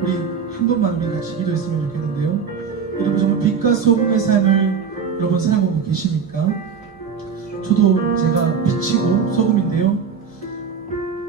우리 한 번만 우리 같이 기도했으면 좋겠는데요. 여러분 정말 빛과 소금의 삶을 여러분 살아보고 계십니까? 저도 제가 빛이고 소금인데요.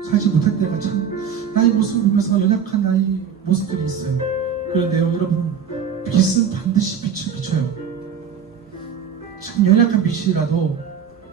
살지 못할 때가 참 나의 모습을 보면서 연약한 나의 모습들이 있어요. 그런데요 여러분 빛은 반드시 빛을 비춰요. 참 연약한 빛이라도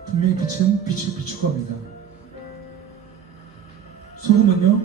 분명히 빛은 빛을 비추고 합니다. 소금은요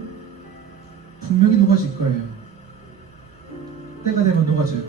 분명히 녹아질 거예요. 때가 되면 녹아져요.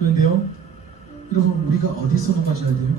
그런데요 여러분 우리가 어디서 녹아져야 돼요?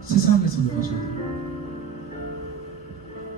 세상에서 녹아져야 돼요.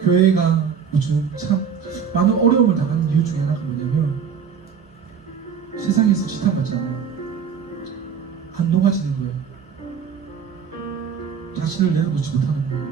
교회가 요즘 참 많은 어려움을 당하는 이유 중에 하나가 뭐냐면 세상에서 지탄받잖아요. 안 녹아지는 거예요. 자신을 내려놓지 못하는 거예요.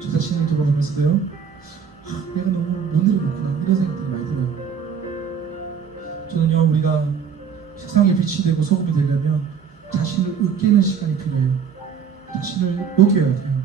저 자신을 돌아보면서도요, 내가 너무 못 내려놓구나 이런 생각들이 많이 들어요. 저는요, 우리가 세상에 빛이 되고 소금이 되려면 자신을 으깨는 시간이 필요해요. 자신을 녹여야 돼요.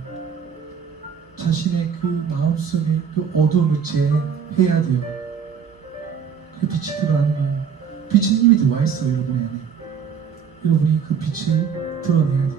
자신의 그 마음속에 그 어두움을 제해야 돼요. 그 빛이 드러나는 거예요. 빛은 이미 들어와 있어요, 여러분의 안에. 여러분이 그 빛을 드러내야 돼요.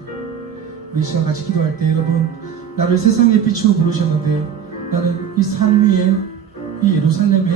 우리 시간 같이 기도할 때 여러분, 나를 세상의 빛으로 부르셨는데 나는 이 산 위에, 이 예루살렘에,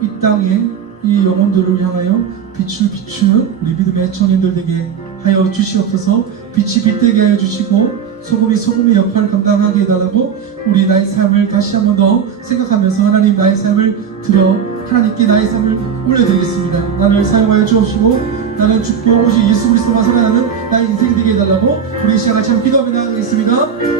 이 땅에, 이 영혼들을 향하여 빛을 비추는 우리 믿음의 청년들 되게 하여 주시옵소서. 빛이 빛되게 하여 주시고 소금이 소금의 역할을 감당하게 해달라고 우리 나의 삶을 다시 한 번 더 생각하면서 하나님 나의 삶을 들어 하나님께 나의 삶을 올려드리겠습니다. 나를 사용하여 주옵시고 나는 죽고 오직 예수 그리스도만 살아나는 나의 인생이 되게 해달라고 우리 시간 같이 한번 기도하며 나가겠습니다.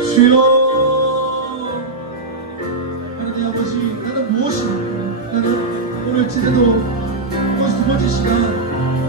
주여 하나님 아버지, 나는 무엇입니까? 나는 오늘 제대로 두 번째 시간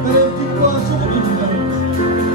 나는 빛과 소금입니다.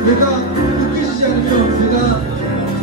내가 느껴지지 않으면 내가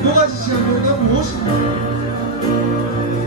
녹아지지 않으면 난 무엇입니까?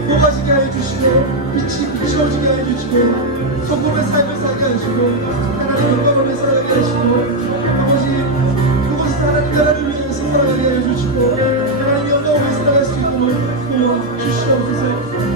녹아지게 하여 주시고 빛이 비추어지게 하여 주시고 소금의 삶을 살게 하여 주시고 하나님 영광을 살아가게 하시고 아버지 그곳에서 하나님 나라를 위해서 살아가게 하여 주시고 하나님 영광을 위해 살아갈 수 있도록 도와 주시옵소서.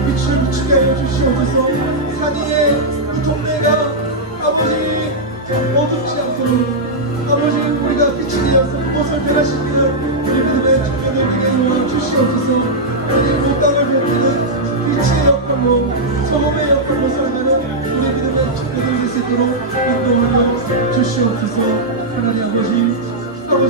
빛을 비추게 하여 주시옵소서. 산 위에 이 동네가 아버지 어둡지 않도록 아버지 우리가 빛이 되어서 그곳을 변화시키는 우리 믿음의 청년들에게 도와 주시옵소서. 하나님 그 땅을 밝히는 빛의 역할로 소금의 역할로 살아가는 우리 믿음의 청년들이 될 수 있도록 인도하여 주시옵소서. 하나님 아버지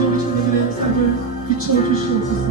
우리 청년들의 삶을 비춰 주시옵소서.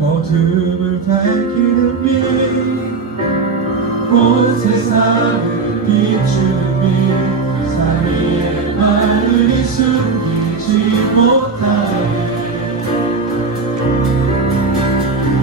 어둠을 밝히는 빛, 온 세상을 비추는 빛, 산 위에 마을이 숨기지 못하네.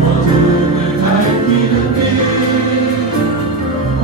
어둠을 밝히는 빛,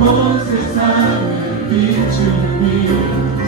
온 세상을 비추는 빛,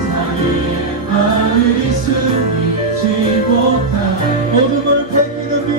산 위에 마을이 숨기지 못하네. 어둠을 밝히는 빛,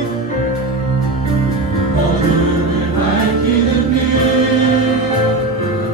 어둠을 밝히는 빛,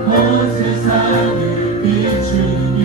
온 세상을 비추는 빛,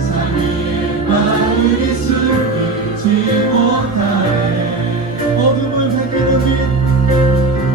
산 위에 마을이 숨기지 못하네. 어둠을 밝히는 빛,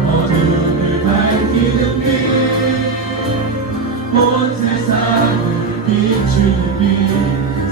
어둠을 밝히는 빛, 온 세상을 비추는 빛,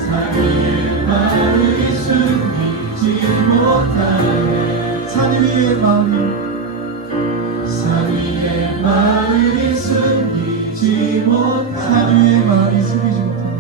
산 위에 마을이 숨기지 못하네. 산 위에 마을이, 산 위에 마을이 숨기지 못하네. 산 위에 마을이 숨기지 못하네.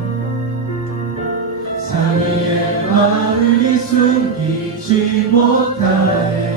산 위에 마을이 숨기지 못하네.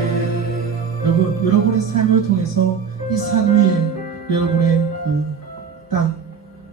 여러분, 여러분의 삶을 통해서 이 산 위에 여러분의 그 땅,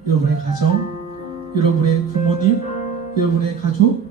여러분의 가정, 여러분의 부모님, 여러분의 가족,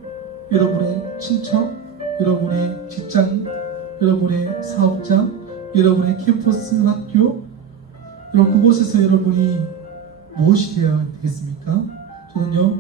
여러분의 친척, 여러분의 직장, 여러분의 사업장, 여러분의 캠퍼스 학교, 여러분 그곳에서 여러분이 무엇이 되어야 되겠습니까? 저는요,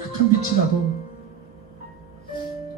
약한 빛이 나도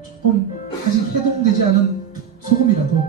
조금 아직 해동되지 않은 소금이라도,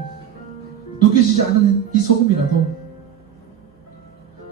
녹여지지 않은 이 소금이라도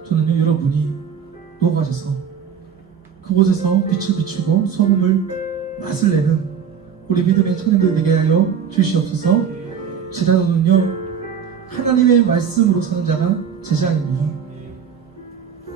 저는요, 여러분이 녹아져서 그곳에서 빛을 비추고 소금을 맛을 내는 우리 믿음의 청년들 되게 하여 주시옵소서. 제자도는요, 하나님의 말씀으로 사는 자가 제자입니다.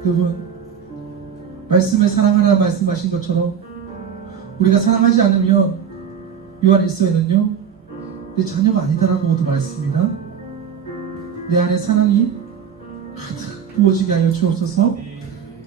여러분, 말씀을 사랑하라 말씀하신 것처럼 우리가 사랑하지 않으면 요한 1서에는요, 내 자녀가 아니다라고도 말했습니다. 내 안에 사랑이 가득 부어지게 하여 주옵소서.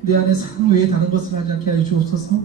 내 안에 사랑 외에 다른 것을 하지 않게 하여 주옵소서.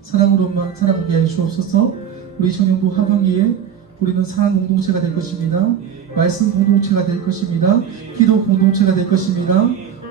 사랑으로만 살아가게 하여 주옵소서. 우리 청년부 하반기에 우리는 사랑 공동체가 될 것입니다. 말씀 공동체가 될 것입니다. 기도 공동체가 될 것입니다.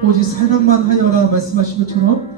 오직 사랑만 하여라 말씀하신 것처럼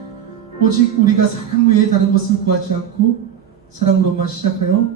오직 우리가 사랑 외에 다른 것을 구하지 않고 사랑으로만 시작하여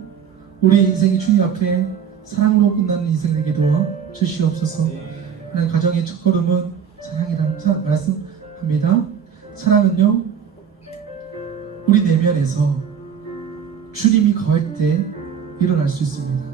우리의 인생이 주님 앞에 사랑으로 끝나는 인생이 되게 도와 주시옵소서. 하나님 가정의 첫걸음은 사랑이라는 말씀합니다. 사랑은요 우리 내면에서 주님이 거할 때 일어날 수 있습니다.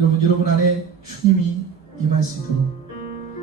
여러분 안에 주님이 임할 수 있도록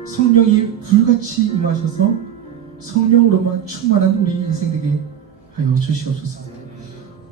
성령이 불같이 임하셔서 성령으로만 충만한 우리 인생 되게 하여 주시옵소서.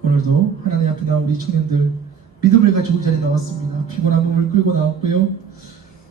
오늘도 하나님 앞에 나온 우리 청년들 믿음을 가지고 이 자리에 나왔습니다. 피곤한 몸을 끌고 나왔고요.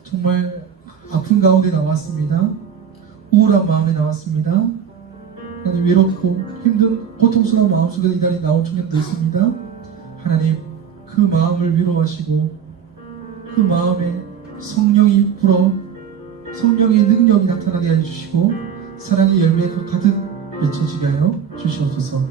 정말 아픈 가운데 나왔습니다. 우울한 마음에 나왔습니다. 하나님 외롭고 힘든 고통스러운 마음속에 이 자리에 나온 청년들 있습니다. 하나님 그 마음을 위로하시고 그 마음에 성령이 불어 성령의 능력이 나타나게 하여 주시고 사랑의 열매가 가득 맺혀지게 하여 주시옵소서.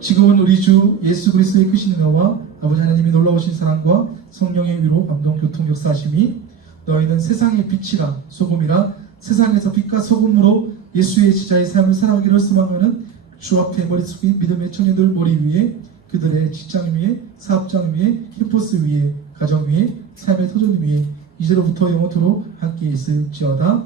지금은 우리 주 예수 그리스도의 크신 은혜와 아버지 하나님의 놀라우신 사랑과 성령의 위로 감동 교통 역사하심이 너희는 세상의 빛이라 소금이라 세상에서 빛과 소금으로 예수의 지자의 삶을 살아가기를 소망하는 주 앞에 머릿속에 믿음의 청년들 머리 위에 그들의 직장 위에 사업장 위에 캠퍼스 위에 가정 위에 삶의 터전 위에 이제로부터 영원토록 함께 있을지어다.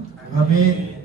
아멘.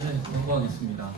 네, 공부하겠습니다.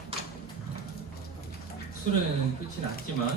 수련회는 끝이 났지만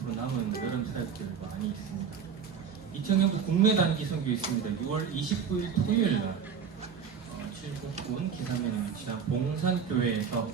앞으로 남은 여름 사역들 많이 있습니다. 2000년도 국내 단기 선교 있습니다. 6월 29일 토요일날 칠곡군 기사면에 위치한 봉산교회에서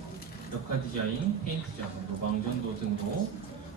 벽화 디자인, 페인트 작업, 노방전도 등으로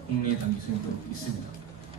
국내 단기 선교 있습니다.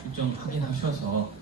일정 확인하셔서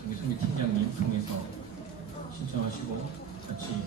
단기 선교 팀장님 통해서 신청하시고 같이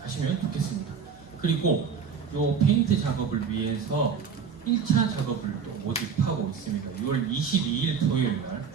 하시면 좋겠습니다. 그리고 요 페인트 작업을 위해서 1차 작업을 또 모집하고 있습니다. 6월 22일 토요일날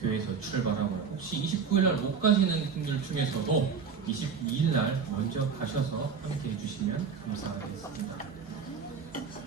교회에서 출발하고요. 혹시 29일날 못 가시는 분들 중에서도 22일날 먼저 가셔서 함께 해주시면 감사하겠습니다.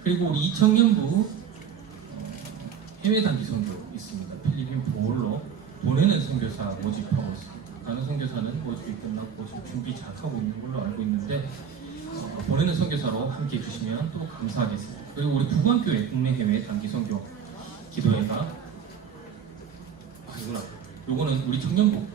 그리고 우리 이청년부 해외 단기 선교 있습니다. 필리핀 보홀로 보내는 선교사 모집하고 있습니다. 가는 선교사는 모집이 끝났고 지금 준비 잘 하고 있는 걸로 알고 있는데 보내는 선교사로 함께 해주시면 또 감사하겠습니다. 그리고 우리 부관교회 국내 해외 단기 선교 기도회가 요거는 우리 청년부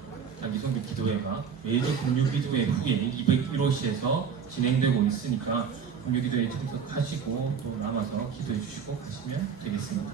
단기 선교 기도회가 매주 금요 기도회 후에 201호시에서 진행되고 있으니까 금요 기도회에 참석하시고 또 남아서 기도해 주시고 가시면 되겠습니다.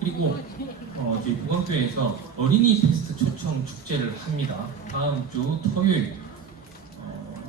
그리고 저희 부관교회에서 어린이 페스트 초청 축제를 합니다. 다음 주 토요일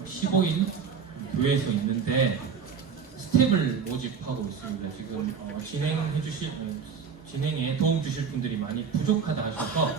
15일 교회에서 있는데 스텝을 모집하고 있습니다. 지금 진행에 도움 주실 분들이 많이 부족하다 하셔서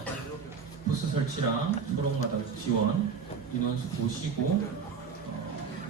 부스 설치랑 초록마다 지원 인원수 보시고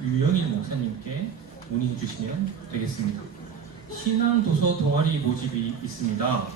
유영일 목사님께 문의해 주시면 되겠습니다. 신앙 도서 동아리 모집이 있습니다.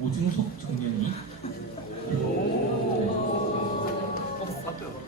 오중석 청년이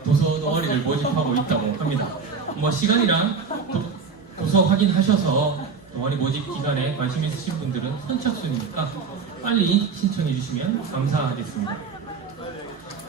도서 동아리를 모집하고 있다고 합니다. 뭐 시간이랑 도서 확인하셔서 동아리 모집 기간에 관심 있으신 분들은 선착순이니까 빨리 신청해 주시면 감사하겠습니다.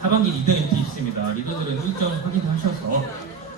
하반기 리더 MT 있습니다. 리더들은 일정 확인하셔서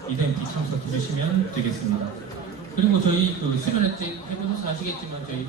리더 MT 참석해 주시면 되겠습니다. 그리고 저희 수련회 때 해보셔서 아시겠지만 저희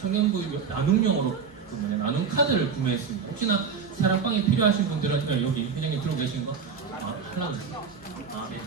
청년부 나눔용으로 나눔 카드를 구매했습니다. 혹시나 사랑방에 필요하신 분들은 여기 회장님 들고 계신 거 하려고 했어요. 네.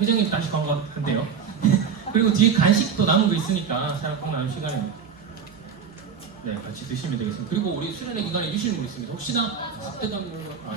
회장님 다시 반갑한데요. 그리고 뒤에 간식도 남은 거 있으니까 사랑방 나눔 시간에 네, 같이 드시면 되겠습니다. 그리고 우리 수련회 기간에 주시는 분 있습니다. 혹시나 삭대감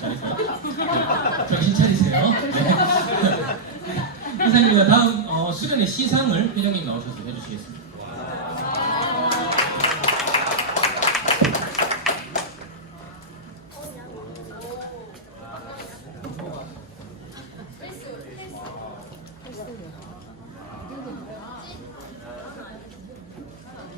잘했어요? 네, 정신 차리세요. 네. 이상입니다. 다음 수련회 시상을 회장님 나오셔서 해주시겠습니다.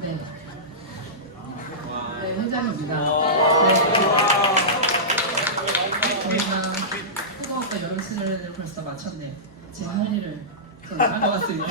네. 수련회를 벌써 마쳤네요. 제 할 일을 좀 안 한 것 같습니다.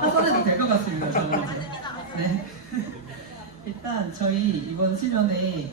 하선해도 될 것 같습니다. 저는 이제. 네. 일단 저희 이번 수련회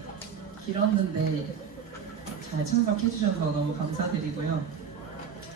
길었는데 잘 참석해 주셔서 너무 감사드리고요.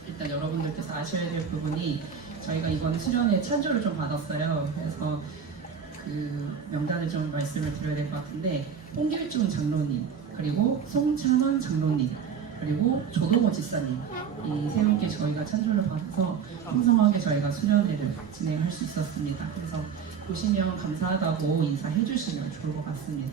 일단 여러분들께서 아셔야 될 부분이 저희가 이번 수련회 찬조를 좀 받았어요. 그래서 그 명단을 좀 말씀을 드려야 될 것 같은데 홍길중 장로님, 그리고 송창원 장로님, 그리고 조동호 지사님 이 세 분께 저희가 찬조를 받아서 풍성하게 저희가 수련회를 진행할 수 있었습니다. 그래서 보시면 감사하다고 인사해 주시면 좋을 것 같습니다.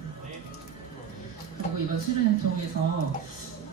그리고 이번 수련회 통해서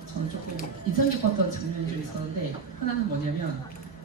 저는 조금 인상 깊었던 장면이 좀 있었는데 하나는 뭐냐면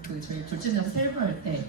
그 저희 둘째 날 셀프 할 때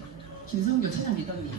김성교 찬양 리더님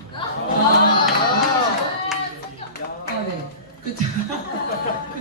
네. 그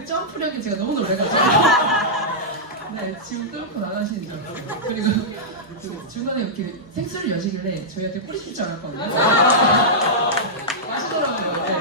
점프력이 제가 너무 놀래가지고 네, 지금 뚫고 나가시는 줄 알았어요. 그리고 그 중간에 이렇게 생수를 여시길래 저희한테 뿌리실 줄 알았거든요. 마시더라고요. 네.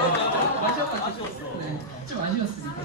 마셔가지고 네, 좀 아쉬웠습니다.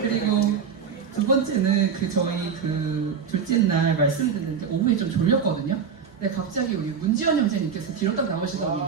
그리고 두 번째는 그 저희 그 둘째 날 말씀 듣는데 오후에 좀 졸렸거든요. 근데 갑자기 우리 문지원 형제님께서 뒤로 딱 나오시더니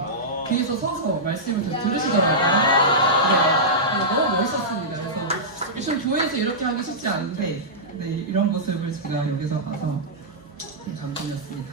뒤에서 서서 말씀을 계속 들으시더라고요. 네, 너무 멋있었습니다. 그래서 요즘 교회에서 이렇게 하기 쉽지 않은데 네, 이런 모습을 제가 여기서 봐서 네, 감동이었습니다.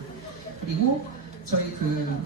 그리고 저희 그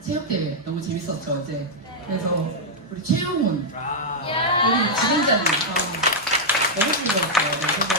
체육대회 너무 재밌었죠 어제. 그래서 우리 최용훈 우리 진행자님 너무 즐거웠어요. 그래서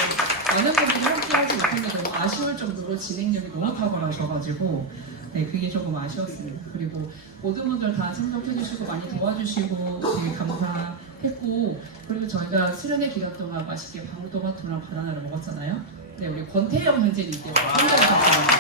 많은 분들이 함께 하지 못했는데 너무 아쉬울 정도로 진행력이 너무 탁월하셔가지고 네, 그게 조금 아쉬웠습니다. 그리고 모든 분들 다 참석해주시고 많이 도와주시고 되게 감사했고, 그리고 저희가 수련회 기간 동안 맛있게 방울토마토랑 바나나를 먹었잖아요. 네, 우리 권태영 형제님께서 참석하셨습니다.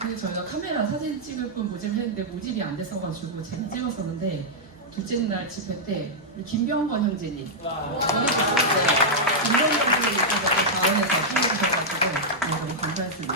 그리고 저희가 카메라 사진 찍을 분 모집을 했는데 모집이 안 됐어가지고 제가 찍었었는데 둘째 날 집회 때 우리 김병건 형제님 여기 계셨는데 김병건 형제님께서 자원에서 참여해주셔가지고 네, 너무 감사했습니다.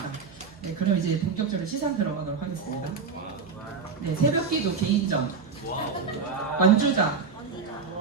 네, 그럼 이제 본격적으로 시상 들어가도록 하겠습니다. 네, 새벽기도 개인전 완주자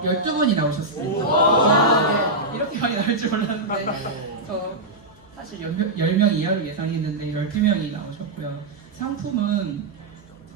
12분이 나오셨습니다. 네, 이렇게 많이 나올 줄 몰랐는데 저 사실 10명 이하로 예상했는데 12명이 나오셨고요. 상품은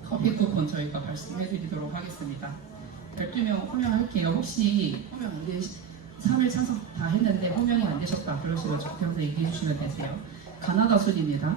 커피 쿠폰 저희가 발송해드리도록 하겠습니다. 12명 호명할게요. 혹시 호명 안 되시 3일 참석 다 했는데 호명이 안 되셨다 그러시면 적혀서 얘기해 주시면 되세요. 가나다 순입니다.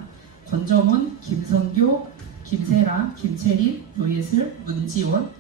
권정훈, 김선교, 김세라, 김채린, 노예슬, 문지원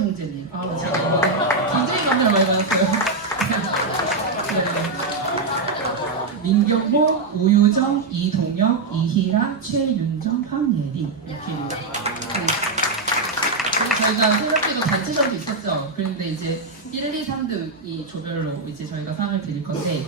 형제님. 아, 제가 굉장히 감명 많이 받았어요. 네. 민경호, 우유정, 이동영, 이희라, 최윤정, 황예리 이렇게입니다. 네. 저희가 새롭게도 단체전도 있었죠. 그런데 이제 1, 2, 3등이 조별로 이제 저희가 상을 드릴 건데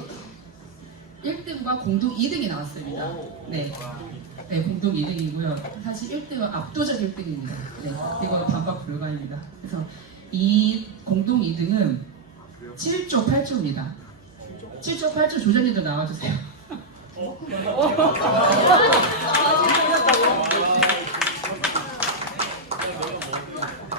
1등과 공동 2등이 나왔습니다. 네. 네, 공동 2등이고요. 사실 1등은 압도적 1등입니다. 네, 이거는 반박 불가입니다. 그래서 이 공동 2등은 7조 8조입니다. 7조 8조 조장님들 나와주세요.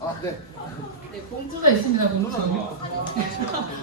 아, 네. 네, 봉투가 있습니다. 봉투.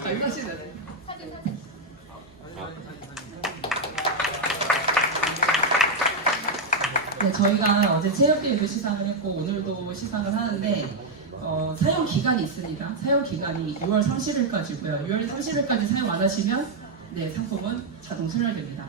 잘 가시네. 네, 저희가 어제 체육대회도 시상을 했고 오늘도 시상을 하는데 사용 기간이 있습니다. 사용 기간이 6월 30일까지고요. 6월 30일까지 사용 안 하시면 네, 상품은 자동 소멸됩니다.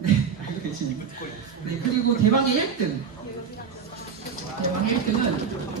네, 알고 계시니까. 네, 그리고 대망의 1등. 대망의 1등은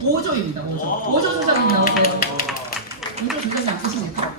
5조입니다. 5조. 5조 소장님 나오세요. 5조 소장님 안 쓰십니까?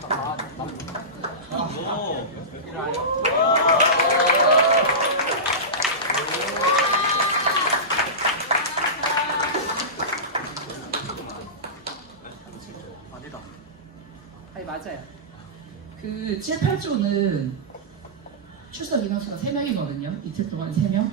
아니 맞아요. 그 7, 8조는 출석 인원수가 3명이거든요. 이틀 동안 3명.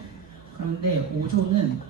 그런데 5조는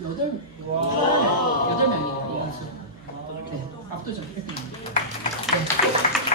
8명이에요, 인원수. 네, 압도적 1등입니다. 네,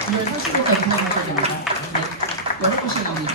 9월 30일까지 사용하셔야 됩니다. 네, 16시에 나옵니다.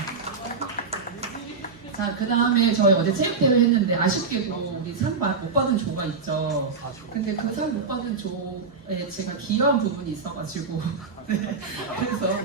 자, 그 다음에 저희 어제 체육대회를 했는데 아쉽게도 우리 상 못 받은 조가 있죠. 근데 그 상 못 받은 조에 제가 기여한 부분이 있어가지고 네, 그래서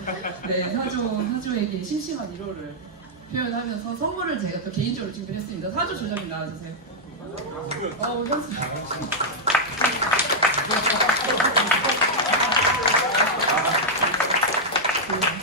네, 사조에게 심심한 위로를 표현하면서 선물을 제가 또 개인적으로 준비했습니다. 사조 조정님 나와주세요. 현수.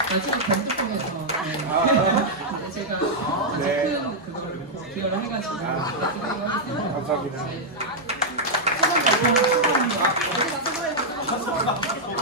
마지막 단톡방에서 네, 제가 아주 큰 그거를 기여를 해가지고 드리도록 하겠습니다. 감사합니다.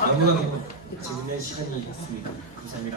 너무나도 재밌는 시간이었습니다. 감사합니다.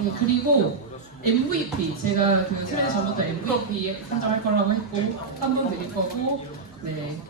네, 그리고 MVP 제가 그 수련회 전부터 MVP 선정할 거라고 했고 한 분 드릴 거고 네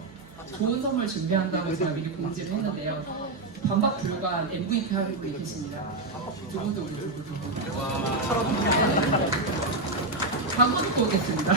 좋은 선물 준비한다고 제가 미리 공지를 했는데요. 반박 불가한 MVP 하는 분이 계십니다. 두구두구. 광고 듣고 오겠습니다.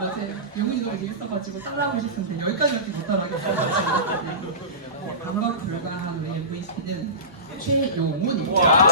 어제 용훈이 너무 재밌어가지고 따라하고 싶은데 여기까지밖에 못 따라하겠어요. 반박 불가한 우리 MVP는 최용훈입니다.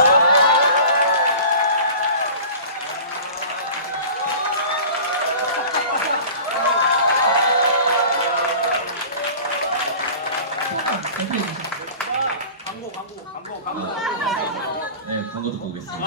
네, 광고 듣고 오겠습니다.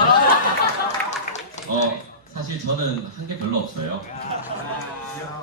사실 저는 한 게 별로 없어요.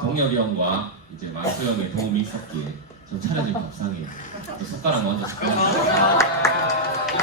동엽이 형과 이제 만수 형의 도움이 있었기에 전 차려진 밥상이에요. 또 숟가락 먼저 숟가락.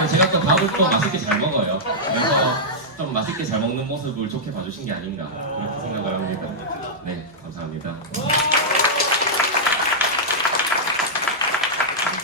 제가 또 밥을 또 맛있게 잘 먹어요. 그래서 좀 맛있게 잘 먹는 모습을 좋게 봐주신 게 아닌가 그렇게 생각을 합니다. 네, 감사합니다.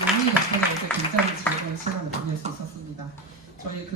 용훈이 덕분에 어제 굉장히 즐거운 시간을 보낼 수 있었습니다. 저희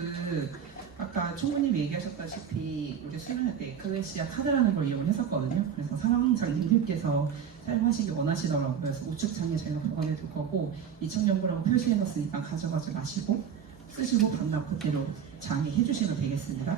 아까 총무님이 얘기하셨다시피 우리 수련회 때 에클레시아 카드라는 걸 이용을 했었거든요. 그래서 사랑장님들께서 사용하시기 원하시더라고요. 그래서 우측창에 제가 보관해 둘 거고 2,000연구라고 표시해놨으니까 가져가지 마시고 쓰시고 반납 그대로 장에 해주시면 되겠습니다.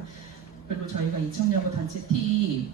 그리고 저희가 2,000연구 단체 티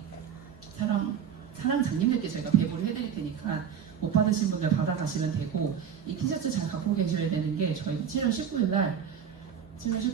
사랑장님들께 저희가 배부를 해드릴 테니까 못 받으신 분들 받아가시면 되고 이 티셔츠 잘 갖고 계셔야 되는 게 저희가 7월 19일 날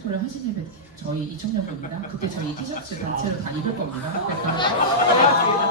한신 예배 저희 2,000년도입니다. 그때 저희 티셔츠 단체로 다 입을 겁니다. 그래서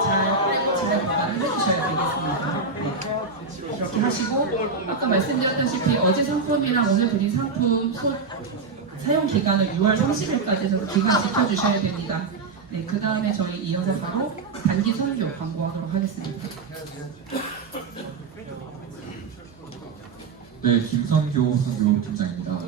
잘 보관을 해주셔야 되겠습니다. 네. 이렇게 하시고 아까 말씀드렸다시피 어제 상품이랑 오늘 드린 상품 사용 기간을 6월 30일까지 해서 기간 지켜주셔야 됩니다. 네, 그 다음에 저희 이어서 바로 단기 설교 광고하도록 하겠습니다. 네, 김선교 선교 팀장입니다.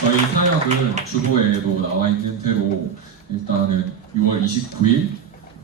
저희 사역은 주보에도 나와 있는 대로 일단은 6월 29일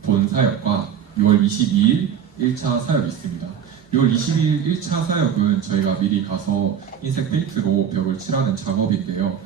본 사역과 6월 22일 1차 사역이 있습니다. 6월 22일 1차 사역은 저희가 미리 가서 흰색 페인트로 벽을 칠하는 작업인데요.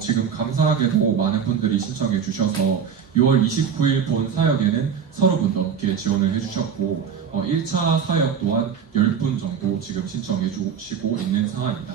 지금 감사하게도 많은 분들이 신청해 주셔서 6월 29일 본 사역에는 30분 넘게 지원을 해주셨고 1차 사역 또한 10분 정도 지금 신청해 주시고 있는 상황입니다.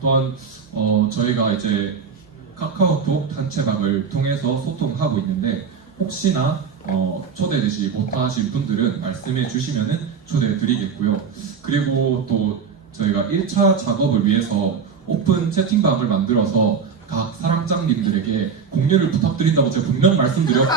또한 저희가 이제 카카오톡 단체방을 통해서 소통하고 있는데 혹시나 초대되지 못하신 분들은 말씀해 주시면은 초대해 드리겠고요. 그리고 또 저희가 1차 작업을 위해서 오픈 채팅방을 만들어서 각 사랑장님들에게 공유를 부탁드린다고 제가 분명 말씀드렸고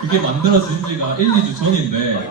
그게 만들어진 지가 1, 2주 전인데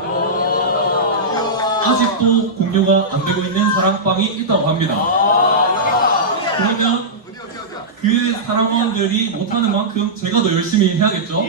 아직도 공유가 안 되고 있는 사랑방이 있다고 합니다. 그러면 그 사랑원들이 못하는 만큼 제가 더 열심히 해야겠죠?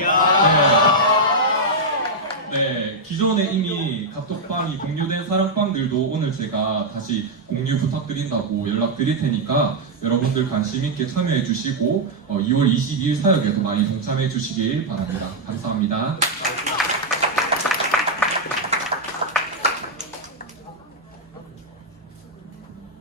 네, 기존에 이미 카톡방이 공유된 사랑방들도 오늘 제가 다시 공유 부탁드린다고 연락드릴 테니까 여러분들 관심 있게 참여해 주시고 2월 22일 사역에도 많이 동참해 주시길 바랍니다. 감사합니다.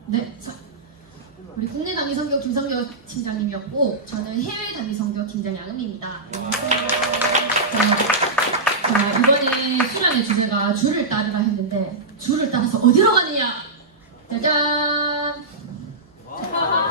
네, 우리 국내 단위 선교 김성교 팀장님이었고 저는 해외 단위 선교 김장양음입니다. 이번에 수련의 주제가 주를 따르라 했는데 주를 따라서 어디로 가느냐? 짜잔!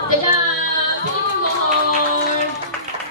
짜잔! 필리핀 보홀.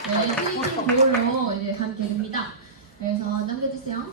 네, 필리핀 보홀로 이제 함께 됩니다. 그래서 남겨주세요.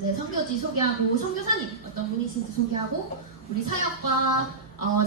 네, 선교지 소개하고 선교사님 어떤 분이신지 소개하고 우리 사역과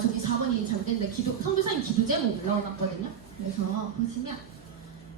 저기 4번이 잘못됐는데 선교사님 기도 제목 올라왔거든요. 그래서 보시면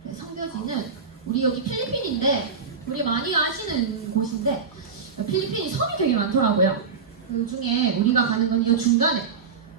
네, 선교지는 우리 여기 필리핀인데 우리 많이 아시는 곳인데 필리핀이 섬이 되게 많더라고요. 그 중에 우리가 가는 건 이 중간에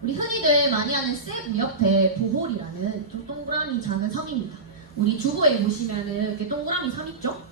우리 흔히들 많이 아는 세부 옆에 보홀이라는 좀 동그라미 작은 섬입니다. 우리 주보에 보시면은 이렇게 동그라미 섬 있죠?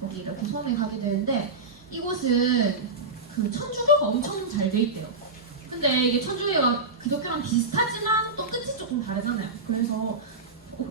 거기 이렇게 섬에 가게 되는데 이곳은 그 천주교가 엄청 잘 돼 있대요. 근데 이게 천주교가 기독교랑 비슷하지만 또 끝이 조금 다르잖아요. 그래서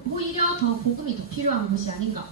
오히려 더 복음이 더 필요한 곳이 아닌가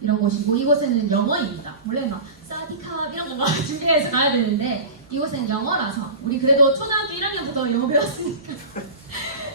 이런 곳이고 이곳에는 영어입니다. 원래 막 사디캅 이런 거 막 준비해서 가야 되는데 이곳은 영어라서 우리 그래도 초등학교 1학년부터 영어 배웠으니까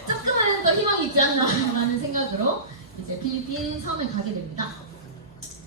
조금은 더 희망이 있지 않나 라는 생각으로 이제 필리핀 섬에 가게 됩니다.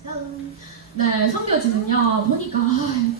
다음 네, 선교지는요 보니까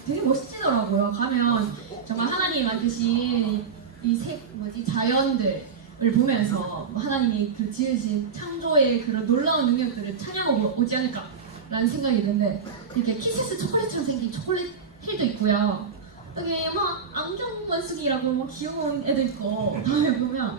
되게 멋지더라고요. 가면 정말 하나님이 만드신 이 자연들을 보면서 하나님이 그 지으신 창조의 그런 놀라운 능력들을 찬양하고 오지 않을까라는 생각이 드는데 이렇게 키세스 초콜릿처럼 생긴 초콜릿 힐도 있고요. 여기 막 안경 원숭이라고 뭐 귀여운 애도 있고 다음에 보면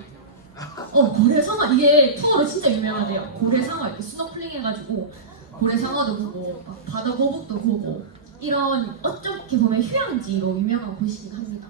고래상어 이게 투어로 진짜 유명하대요. 고래상어 이렇게 스노클링 해가지고 고래상어도 보고 바다 거북도 보고 이런 어떻게 보면 휴양지로 유명한 곳이긴 합니다.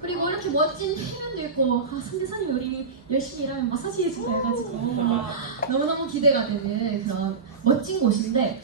그리고 이렇게 멋진 해변도 있고 선교사님 우리 열심히 일하면 마사지 해준다 해가지고 너무너무 기대가 되는 그런 멋진 곳인데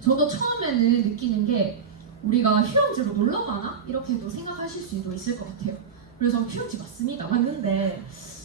저도 처음에는 느끼는 게 우리가 휴양지로 놀러 가나? 이렇게도 생각하실 수도 있을 것 같아요. 그래서 휴양지 맞습니다. 맞는데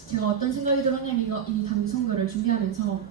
제가 어떤 생각이 들었냐면 이 단기 선교를 준비하면서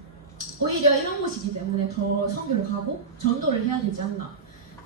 오히려 이런 곳이기 때문에 더 선교를 가고 전도를 해야 되지 않나.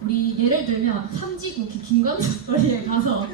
우리 예를 들면 삼지구 김광석거리에 가서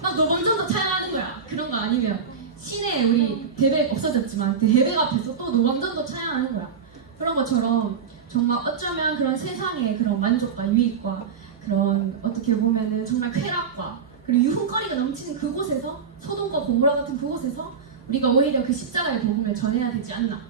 막 노방전도 찬양하는 거야. 그런 거 아니면 시내에 우리 대백 없어졌지만 대백 앞에서 또 노방전도 찬양하는 거야. 그런 것처럼 정말 어쩌면 그런 세상의 그런 만족과 유익과 그런 어떻게 보면은 정말 쾌락과 그리고 유흥거리가 넘치는 그곳에서 소돔과 고모라 같은 그곳에서 우리가 오히려 그 십자가의 복음을 전해야 되지 않나.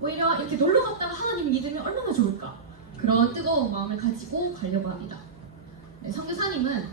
오히려 이렇게 놀러 갔다가 하나님을 믿으면 얼마나 좋을까. 그런 뜨거운 마음을 가지고 가려고 합니다. 네, 선교사님은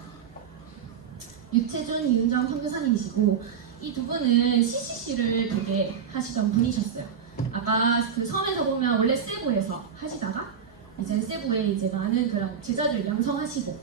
유채준, 이은정 선교사님이시고 이 두 분은 CCC를 되게 하시던 분이셨어요. 아까 그 섬에서 보면 원래 세부에서 하시다가 이제 세부에 이제 많은 그런 제자들 양성하시고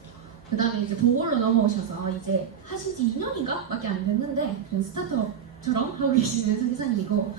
그 다음에 이제 보홀로 넘어오셔서 이제 하신 지 2년인가 밖에 안 됐는데 그런 스타트업처럼 하고 계시는 선교사님이고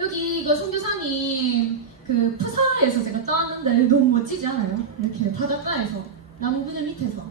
여기 그 선교사님 그 푸사에서 제가 떠왔는데 너무 멋지지 않아요? 이렇게 바닷가에서 나무 그늘 밑에서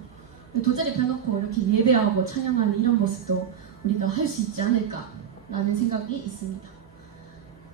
돗자리 펴놓고 이렇게 예배하고 찬양하는 이런 모습도 우리가 할 수 있지 않을까라는 생각이 있습니다.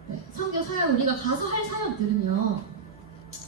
네, 선교 사역 우리가 가서 할 사역들은요.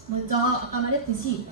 먼저 아까 말했듯이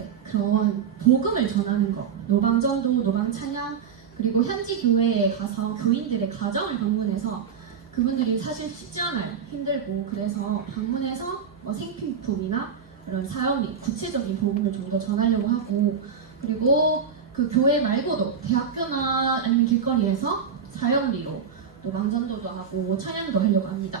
그런 복음을 전하는 거, 노방전도, 노방찬양 그리고 현지 교회에 가서 교인들의 가정을 방문해서 그분들이 사실 쉽지 않아요. 힘들고 그래서 방문해서 뭐 생필품이나 이런 사역 및 구체적인 복음을 좀 더 전하려고 하고 그리고 그 교회 말고도 대학교나 아니면 길거리에서 사역리로 노방전도도 하고 찬양도 하려고 합니다.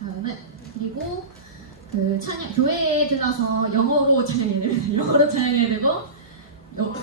다음은 그리고 그 찬양 교회에 들어서 영어로 찬양해야 되고 영어로 찬양해야 되고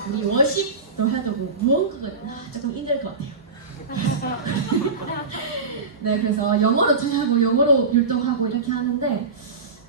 우리 워십도 해야 되고 무언가가 조금 힘들 것 같아요. 네, 그래서 영어로 찬양하고 영어로 율동하고 이렇게 하는데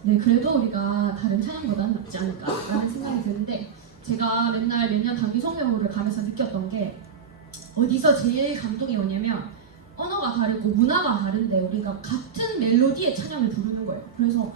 네, 그래도 우리가 다른 찬양보다는 낫지 않을까라는 생각이 드는데 제가 맨날 매년 단기 성명회를 가면서 느꼈던 게 어디서 제일 감동이 오냐면 언어가 다르고 문화가 다른데 우리가 같은 멜로디의 찬양을 부르는 거예요. 그래서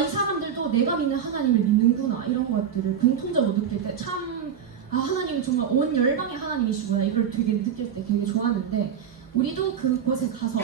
이 사람들도 내가 믿는 하나님을 믿는구나 이런 것들을 공통적으로 느낄 때 참 하나님은 정말 온 열방의 하나님이시구나 이걸 되게 느낄 때 되게 좋았는데 우리도 그곳에 가서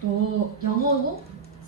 또 영어로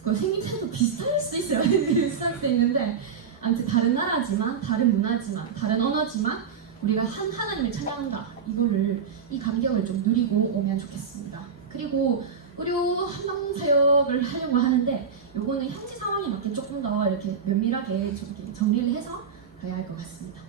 생김새도 비슷할 수 있어요. 비슷할 수 있는데 아무튼 다른 나라지만 다른 문화지만 다른 언어지만 우리가 한 하나님을 찬양한다 이거를 이 감격을 좀 누리고 오면 좋겠습니다. 그리고 의료 한방 사역을 하려고 하는데 요거는 현지 상황에 맞게 조금 더 이렇게 면밀하게 좀 이렇게 정리를 해서 가야 할 것 같습니다.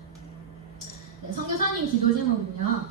네, 선교사님 기도 제목은요.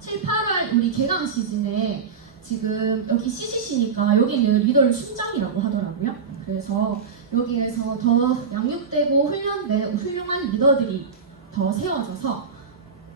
7, 8월 우리 개강 시즌에 지금 여기 CCC니까 여기는 리더를 순장이라고 하더라고요. 그래서 여기에서 더 양육되고 훈련된 훌륭한 리더들이 더 세워져서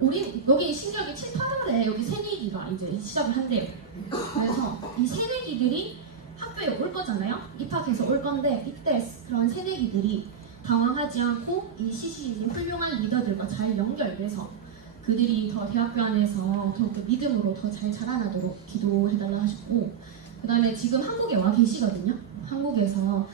우리 여기 신기하게 7, 8월에 여기 새내기가 이제 시작을 한대요. 그래서 이 새내기들이 학교에 올 거잖아요. 입학해서 올 건데 이때 그런 새내기들이 당황하지 않고 이 CCC 훌륭한 리더들과 잘 연결돼서 그들이 더 대학교 안에서 더욱 믿음으로 더 잘 자라나도록 기도해달라 하셨고, 그 다음에 지금 한국에 와 계시거든요. 한국에서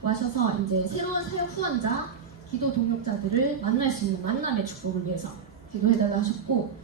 와셔서 이제 새로운 사역 후원자, 기도 동역자들을 만날 수 있는 만남의 축복을 위해서 기도해달라 하셨고,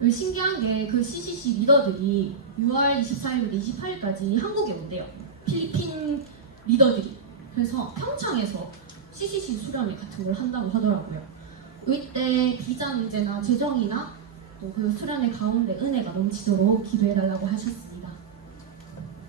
그리고 신기한 게 그 CCC 리더들이 6월 24일부터 28일까지 한국에 온대요. 필리핀 리더들이. 그래서 평창에서 CCC 수련회 같은 걸 한다고 하더라고요. 이때 비자 문제나 재정이나 또 그 수련회 가운데 은혜가 넘치도록 기도해달라고 하셨습니다.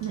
네.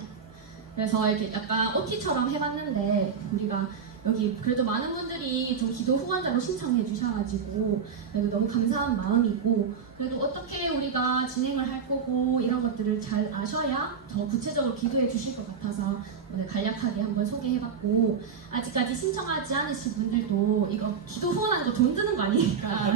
그래서 이렇게 약간 OT처럼 해봤는데 우리가 여기 그래도 많은 분들이 좀 기도 후원자로 신청해 주셔가지고 그래도 너무 감사한 마음이고, 그래도 어떻게 우리가 진행을 할 거고 이런 것들을 잘 아셔야 더 구체적으로 기도해 주실 것 같아서 오늘 간략하게 한번 소개해봤고, 아직까지 신청하지 않으신 분들도 이거 기도 후원하는 거 돈 드는 거 아니니까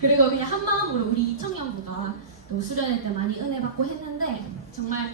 그리고 그냥 한 마음으로 우리 이청년부가 또 수련회 때 많이 은혜 받고 했는데 정말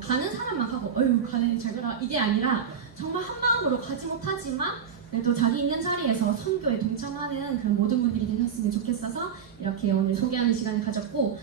가는 사람만 가고 어휴 가는 잘 가라 이게 아니라 정말 한 마음으로 가지 못하지만 그래도 자기 있는 자리에서 선교에 동참하는 그런 모든 분들이 되셨으면 좋겠어서 이렇게 오늘 소개하는 시간을 가졌고,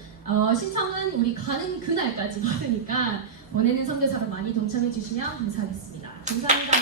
신청은 우리 가는 그날까지 받으니까 보내는 선교사로 많이 동참해 주시면 감사하겠습니다. 감사합니다.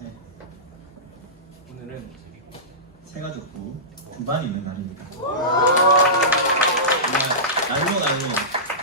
네. 오늘은 새가족부 두반이 있는 날입니다. 정말 날로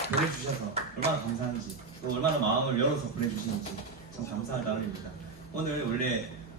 보내주셔서 얼마나 감사한지, 또 얼마나 마음을 열어서 보내주시는지 참 감사한 날입니다. 오늘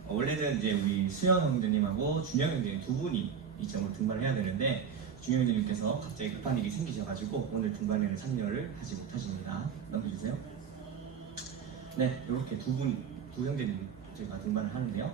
원래는 이제 우리 수영 형제님하고 준영 형제님 두 분이 이 점을 등반을 해야 되는데 준영 형제님께서 갑자기 급한 일이 생기셔가지고 오늘 등반에는 참여를 하지 못하십니다. 넘겨주세요. 네, 이렇게 두 형제님 제가 등반을 하는데요.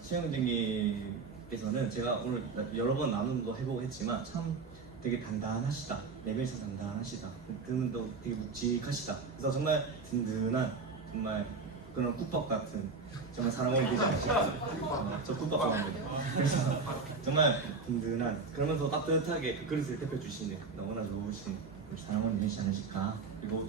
수영 형제님께서는 제가 오늘 여러 번 나눔도 해보고 했지만 참 되게 단단하시다. 레벨에서 단단하시다. 그분도 되게 묵직하시다. 그래서 정말 든든한 정말 그런 국밥 같은 정말 사랑원이 되지 않으실까. 저 국밥 좋아합니다. 그래서 정말 든든한 그러면서 따뜻하게 그 그릇을 대표주시는 너무나 좋으신 사랑원이 되지 않으실까. 그리고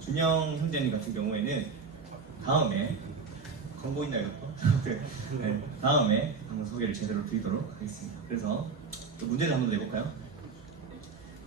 준영 형제님 같은 경우에는 다음에 광고 있나요? 네, 다음에 한번 소개를 제대로 드리도록 하겠습니다. 그래서 문제를 한번 내볼까요?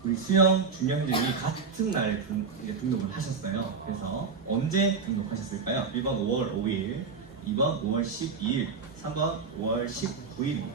우리 수영, 준영 형제님이 같은 날에 등록을 하셨어요. 그래서 언제 등록하셨을까요? 1번 5월 5일, 2번 5월 12일, 3번 5월 19일입니다.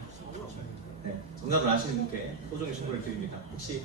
네, 정답을 아시는 분께 소정의 선물을 드립니다. 혹시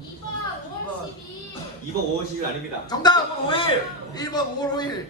2번 5월 12일. 2번 5월 10일 아닙니다. 정답 5일! 1번 5월 5일!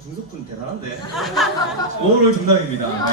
준석군 대단한데? 5월 정답입니다. 네.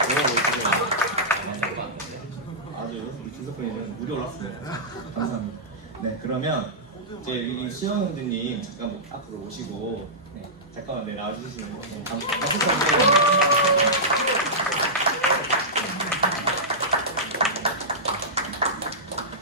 5월 5일. 아주 우리 준석군이는 무려 올랐어요. 감사합니다. 네, 그러면 이제 이 수영 형제님 잠깐 뭐 앞으로 오시고, 네, 잠깐만 나와주시면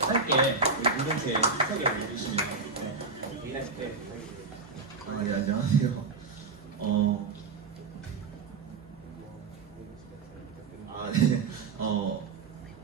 짧게 우리 공동체 소개를 해주시면 네. 네, 안녕하세요.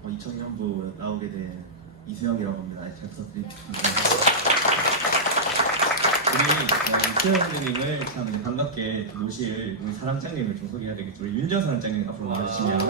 2000년부 나오게 된 이수영이라고 합니다. 잘 부탁드립니다. 우리 수영 형님을 참 반갑게 모실 우리 사랑장님을 좀 소개해야 되겠죠. 우리 윤정 사랑장님 앞으로 나와주시면 또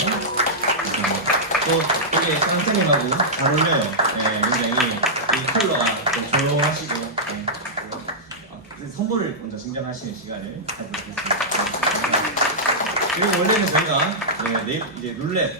되게 사랑장님하고 잘 어울려요. 네, 굉장히 이 컬러가 좀 조용하시고 선물을 먼저 증정하시는 시간을 가져보겠습니다. 그리고 원래는 저희가 이제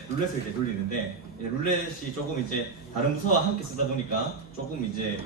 룰렛을 이제 돌리는데 룰렛이 조금 이제 다른 부서와 함께 쓰다 보니까 조금 이제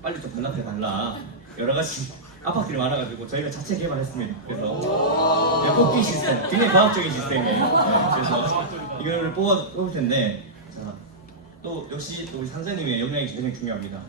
빨리 좀 변합해 달라 여러 가지 압박들이 많아가지고 저희가 자체 개발했습니다. 그래서 뽑기 시스템, 굉장히 과학적인 시스템이에요. 그래서 이걸 뽑을 텐데 또 역시 우리 상자님의 역량이 굉장히 중요합니다.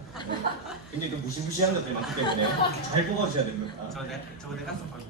굉장히 좀 무시무시한 것들이 많기 때문에 잘 뽑아주셔야 됩니다. 저번에 갔었거든요.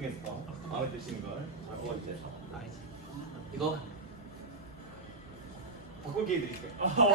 중에서 마음에 드시는 걸 뽑아주세요. 이거 바꿀 기회 드릴게요. 그대로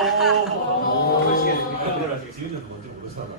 하시겠어요. 지금도 먼저 모르잖아.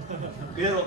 그대로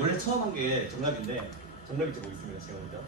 원래 처음 한 게 정답인데 정답이 되고 있습니다. 제가 먼저.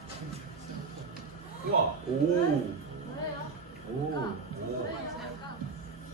우와. 오.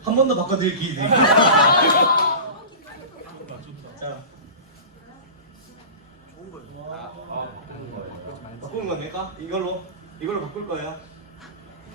한 번 더 바꿔드릴 기회 드릴게요. 자. 좋은 거예요. 바꾸는 겁니까? 이걸로 바꿀 거예요.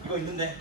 이거 있는데.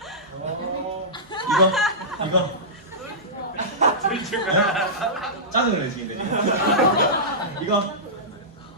이거. 짜증을 내시겠네 지금. 이거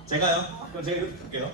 제가요? 그럼 제가 이렇게 볼게요.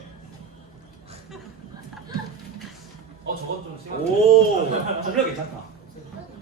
저건 좀 심한. 오, 둘 다 괜찮다.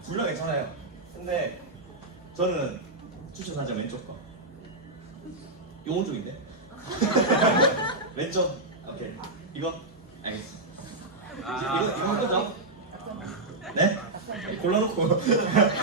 둘 다 괜찮아요. 근데 저는 추천하자 왼쪽 거. 요 오른쪽인데? 왼쪽. 오케이. 이거 알겠어. 이거 한 거죠? 네? 골라놓고.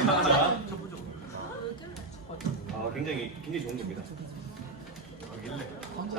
자. 굉장히 좋은 겁니다. 자,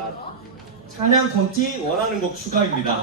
찬양 콘티 원하는 곡 추가입니다.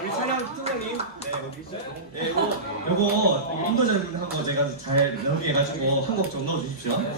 우리 찬양 팀장님, 네 여기 있어요. 네, 요거 인도자분하고 제가 잘 연기해가지고 한 곡 좀 넣어주십시오. 네.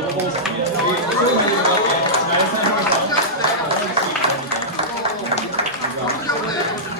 요거 보고 싶습니다. 우리 팀장님과 잘 사용해서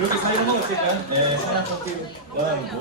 여기 사진 한번 찍을까요? 네, 찬양 콘티 원하는 곡.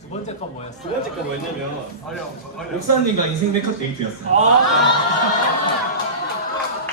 두 번째 건 뭐였어? 두 번째 거 뭐였냐면 목사님과 인생 네컷 데이트였어요.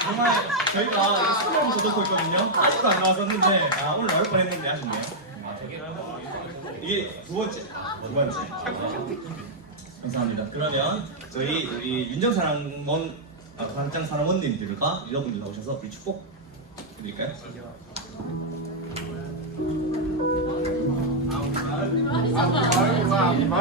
정말 저희가 수명을 써놓고 있거든요. 아직도 안 나왔었는데 오늘 나올 뻔했는데 아쉽네요. 이게 두 번째. 감사합니다. 그러면 우리 윤정사랑원 단장 사랑원님들과 리더분들 나오셔서 우리 축복 드릴까요?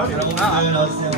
여러분들 나와주세요.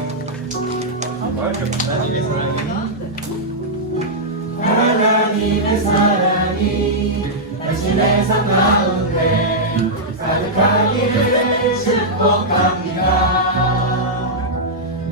하나님의 사랑이 당신의 삶 가운데 가득하기를 축복합니다.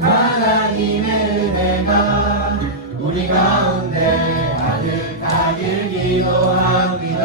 하나님의 은혜가 우리 가운데 가득하길 기도합니다.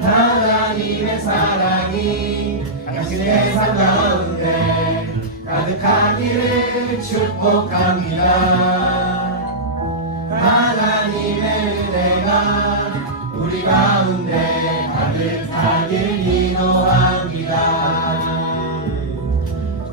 하나님의 사랑이 당신의 삶 가운데 가득하기를 축복합니다. 하나님의 은혜가 우리 가운데 가득하길 기도합니다.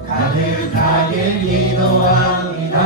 가득하길 기도합니다.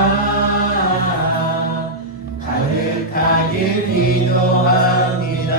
가득하길 기도합니다.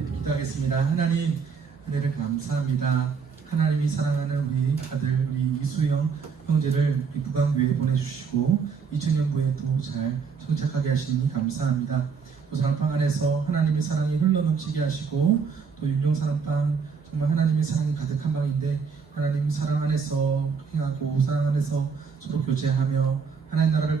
기도하겠습니다. 하나님 은혜를 감사합니다. 하나님이 사랑하는 우리 아들 우리 이수영 형제를 우리 부강교회에 보내주시고 2000년부에 또 잘 정착하게 하시니 감사합니다. 또 사랑방 안에서 하나님의 사랑이 흘러넘치게 하시고 또 윤정사랑방 정말 하나님의 사랑이 가득한 방인데 하나님 사랑 안에서 행하고 사랑 안에서 서로 교제하며 하나님 나라를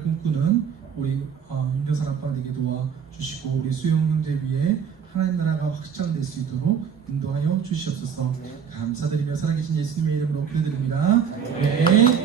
꿈꾸는 우리 윤정사랑방 되게 도와주시고 우리 수영 형제 위에 하나님 나라가 확장될 수 있도록 인도하여 주시옵소서. 감사드리며 살아계신 예수님의 이름으로 기도드립니다. 네.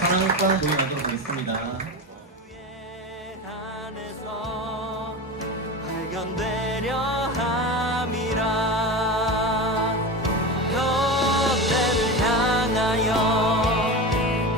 사랑과 노래하도록 하겠습니다. 안에서 발견되려 함이라. 뼈대를 향하여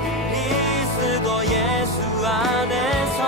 그리스도 예수 안에서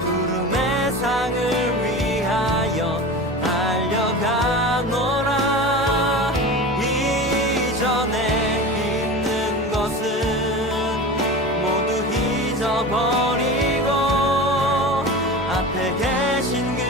부름의 상을 위하여 달려가노라. 이전에 있는 것은 모두 잊어버리고 앞에 계신 그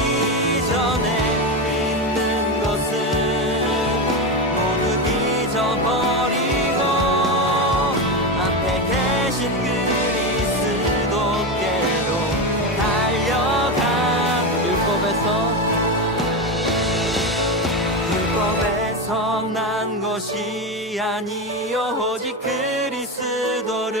난 것이 아니요 오직 그리스도를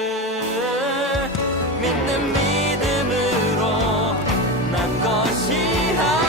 믿는 믿음으로 난 것이라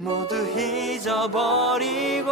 모두 잊어버리고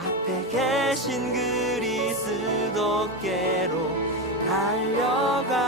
앞에 계신 그리스도께로 달려가노라.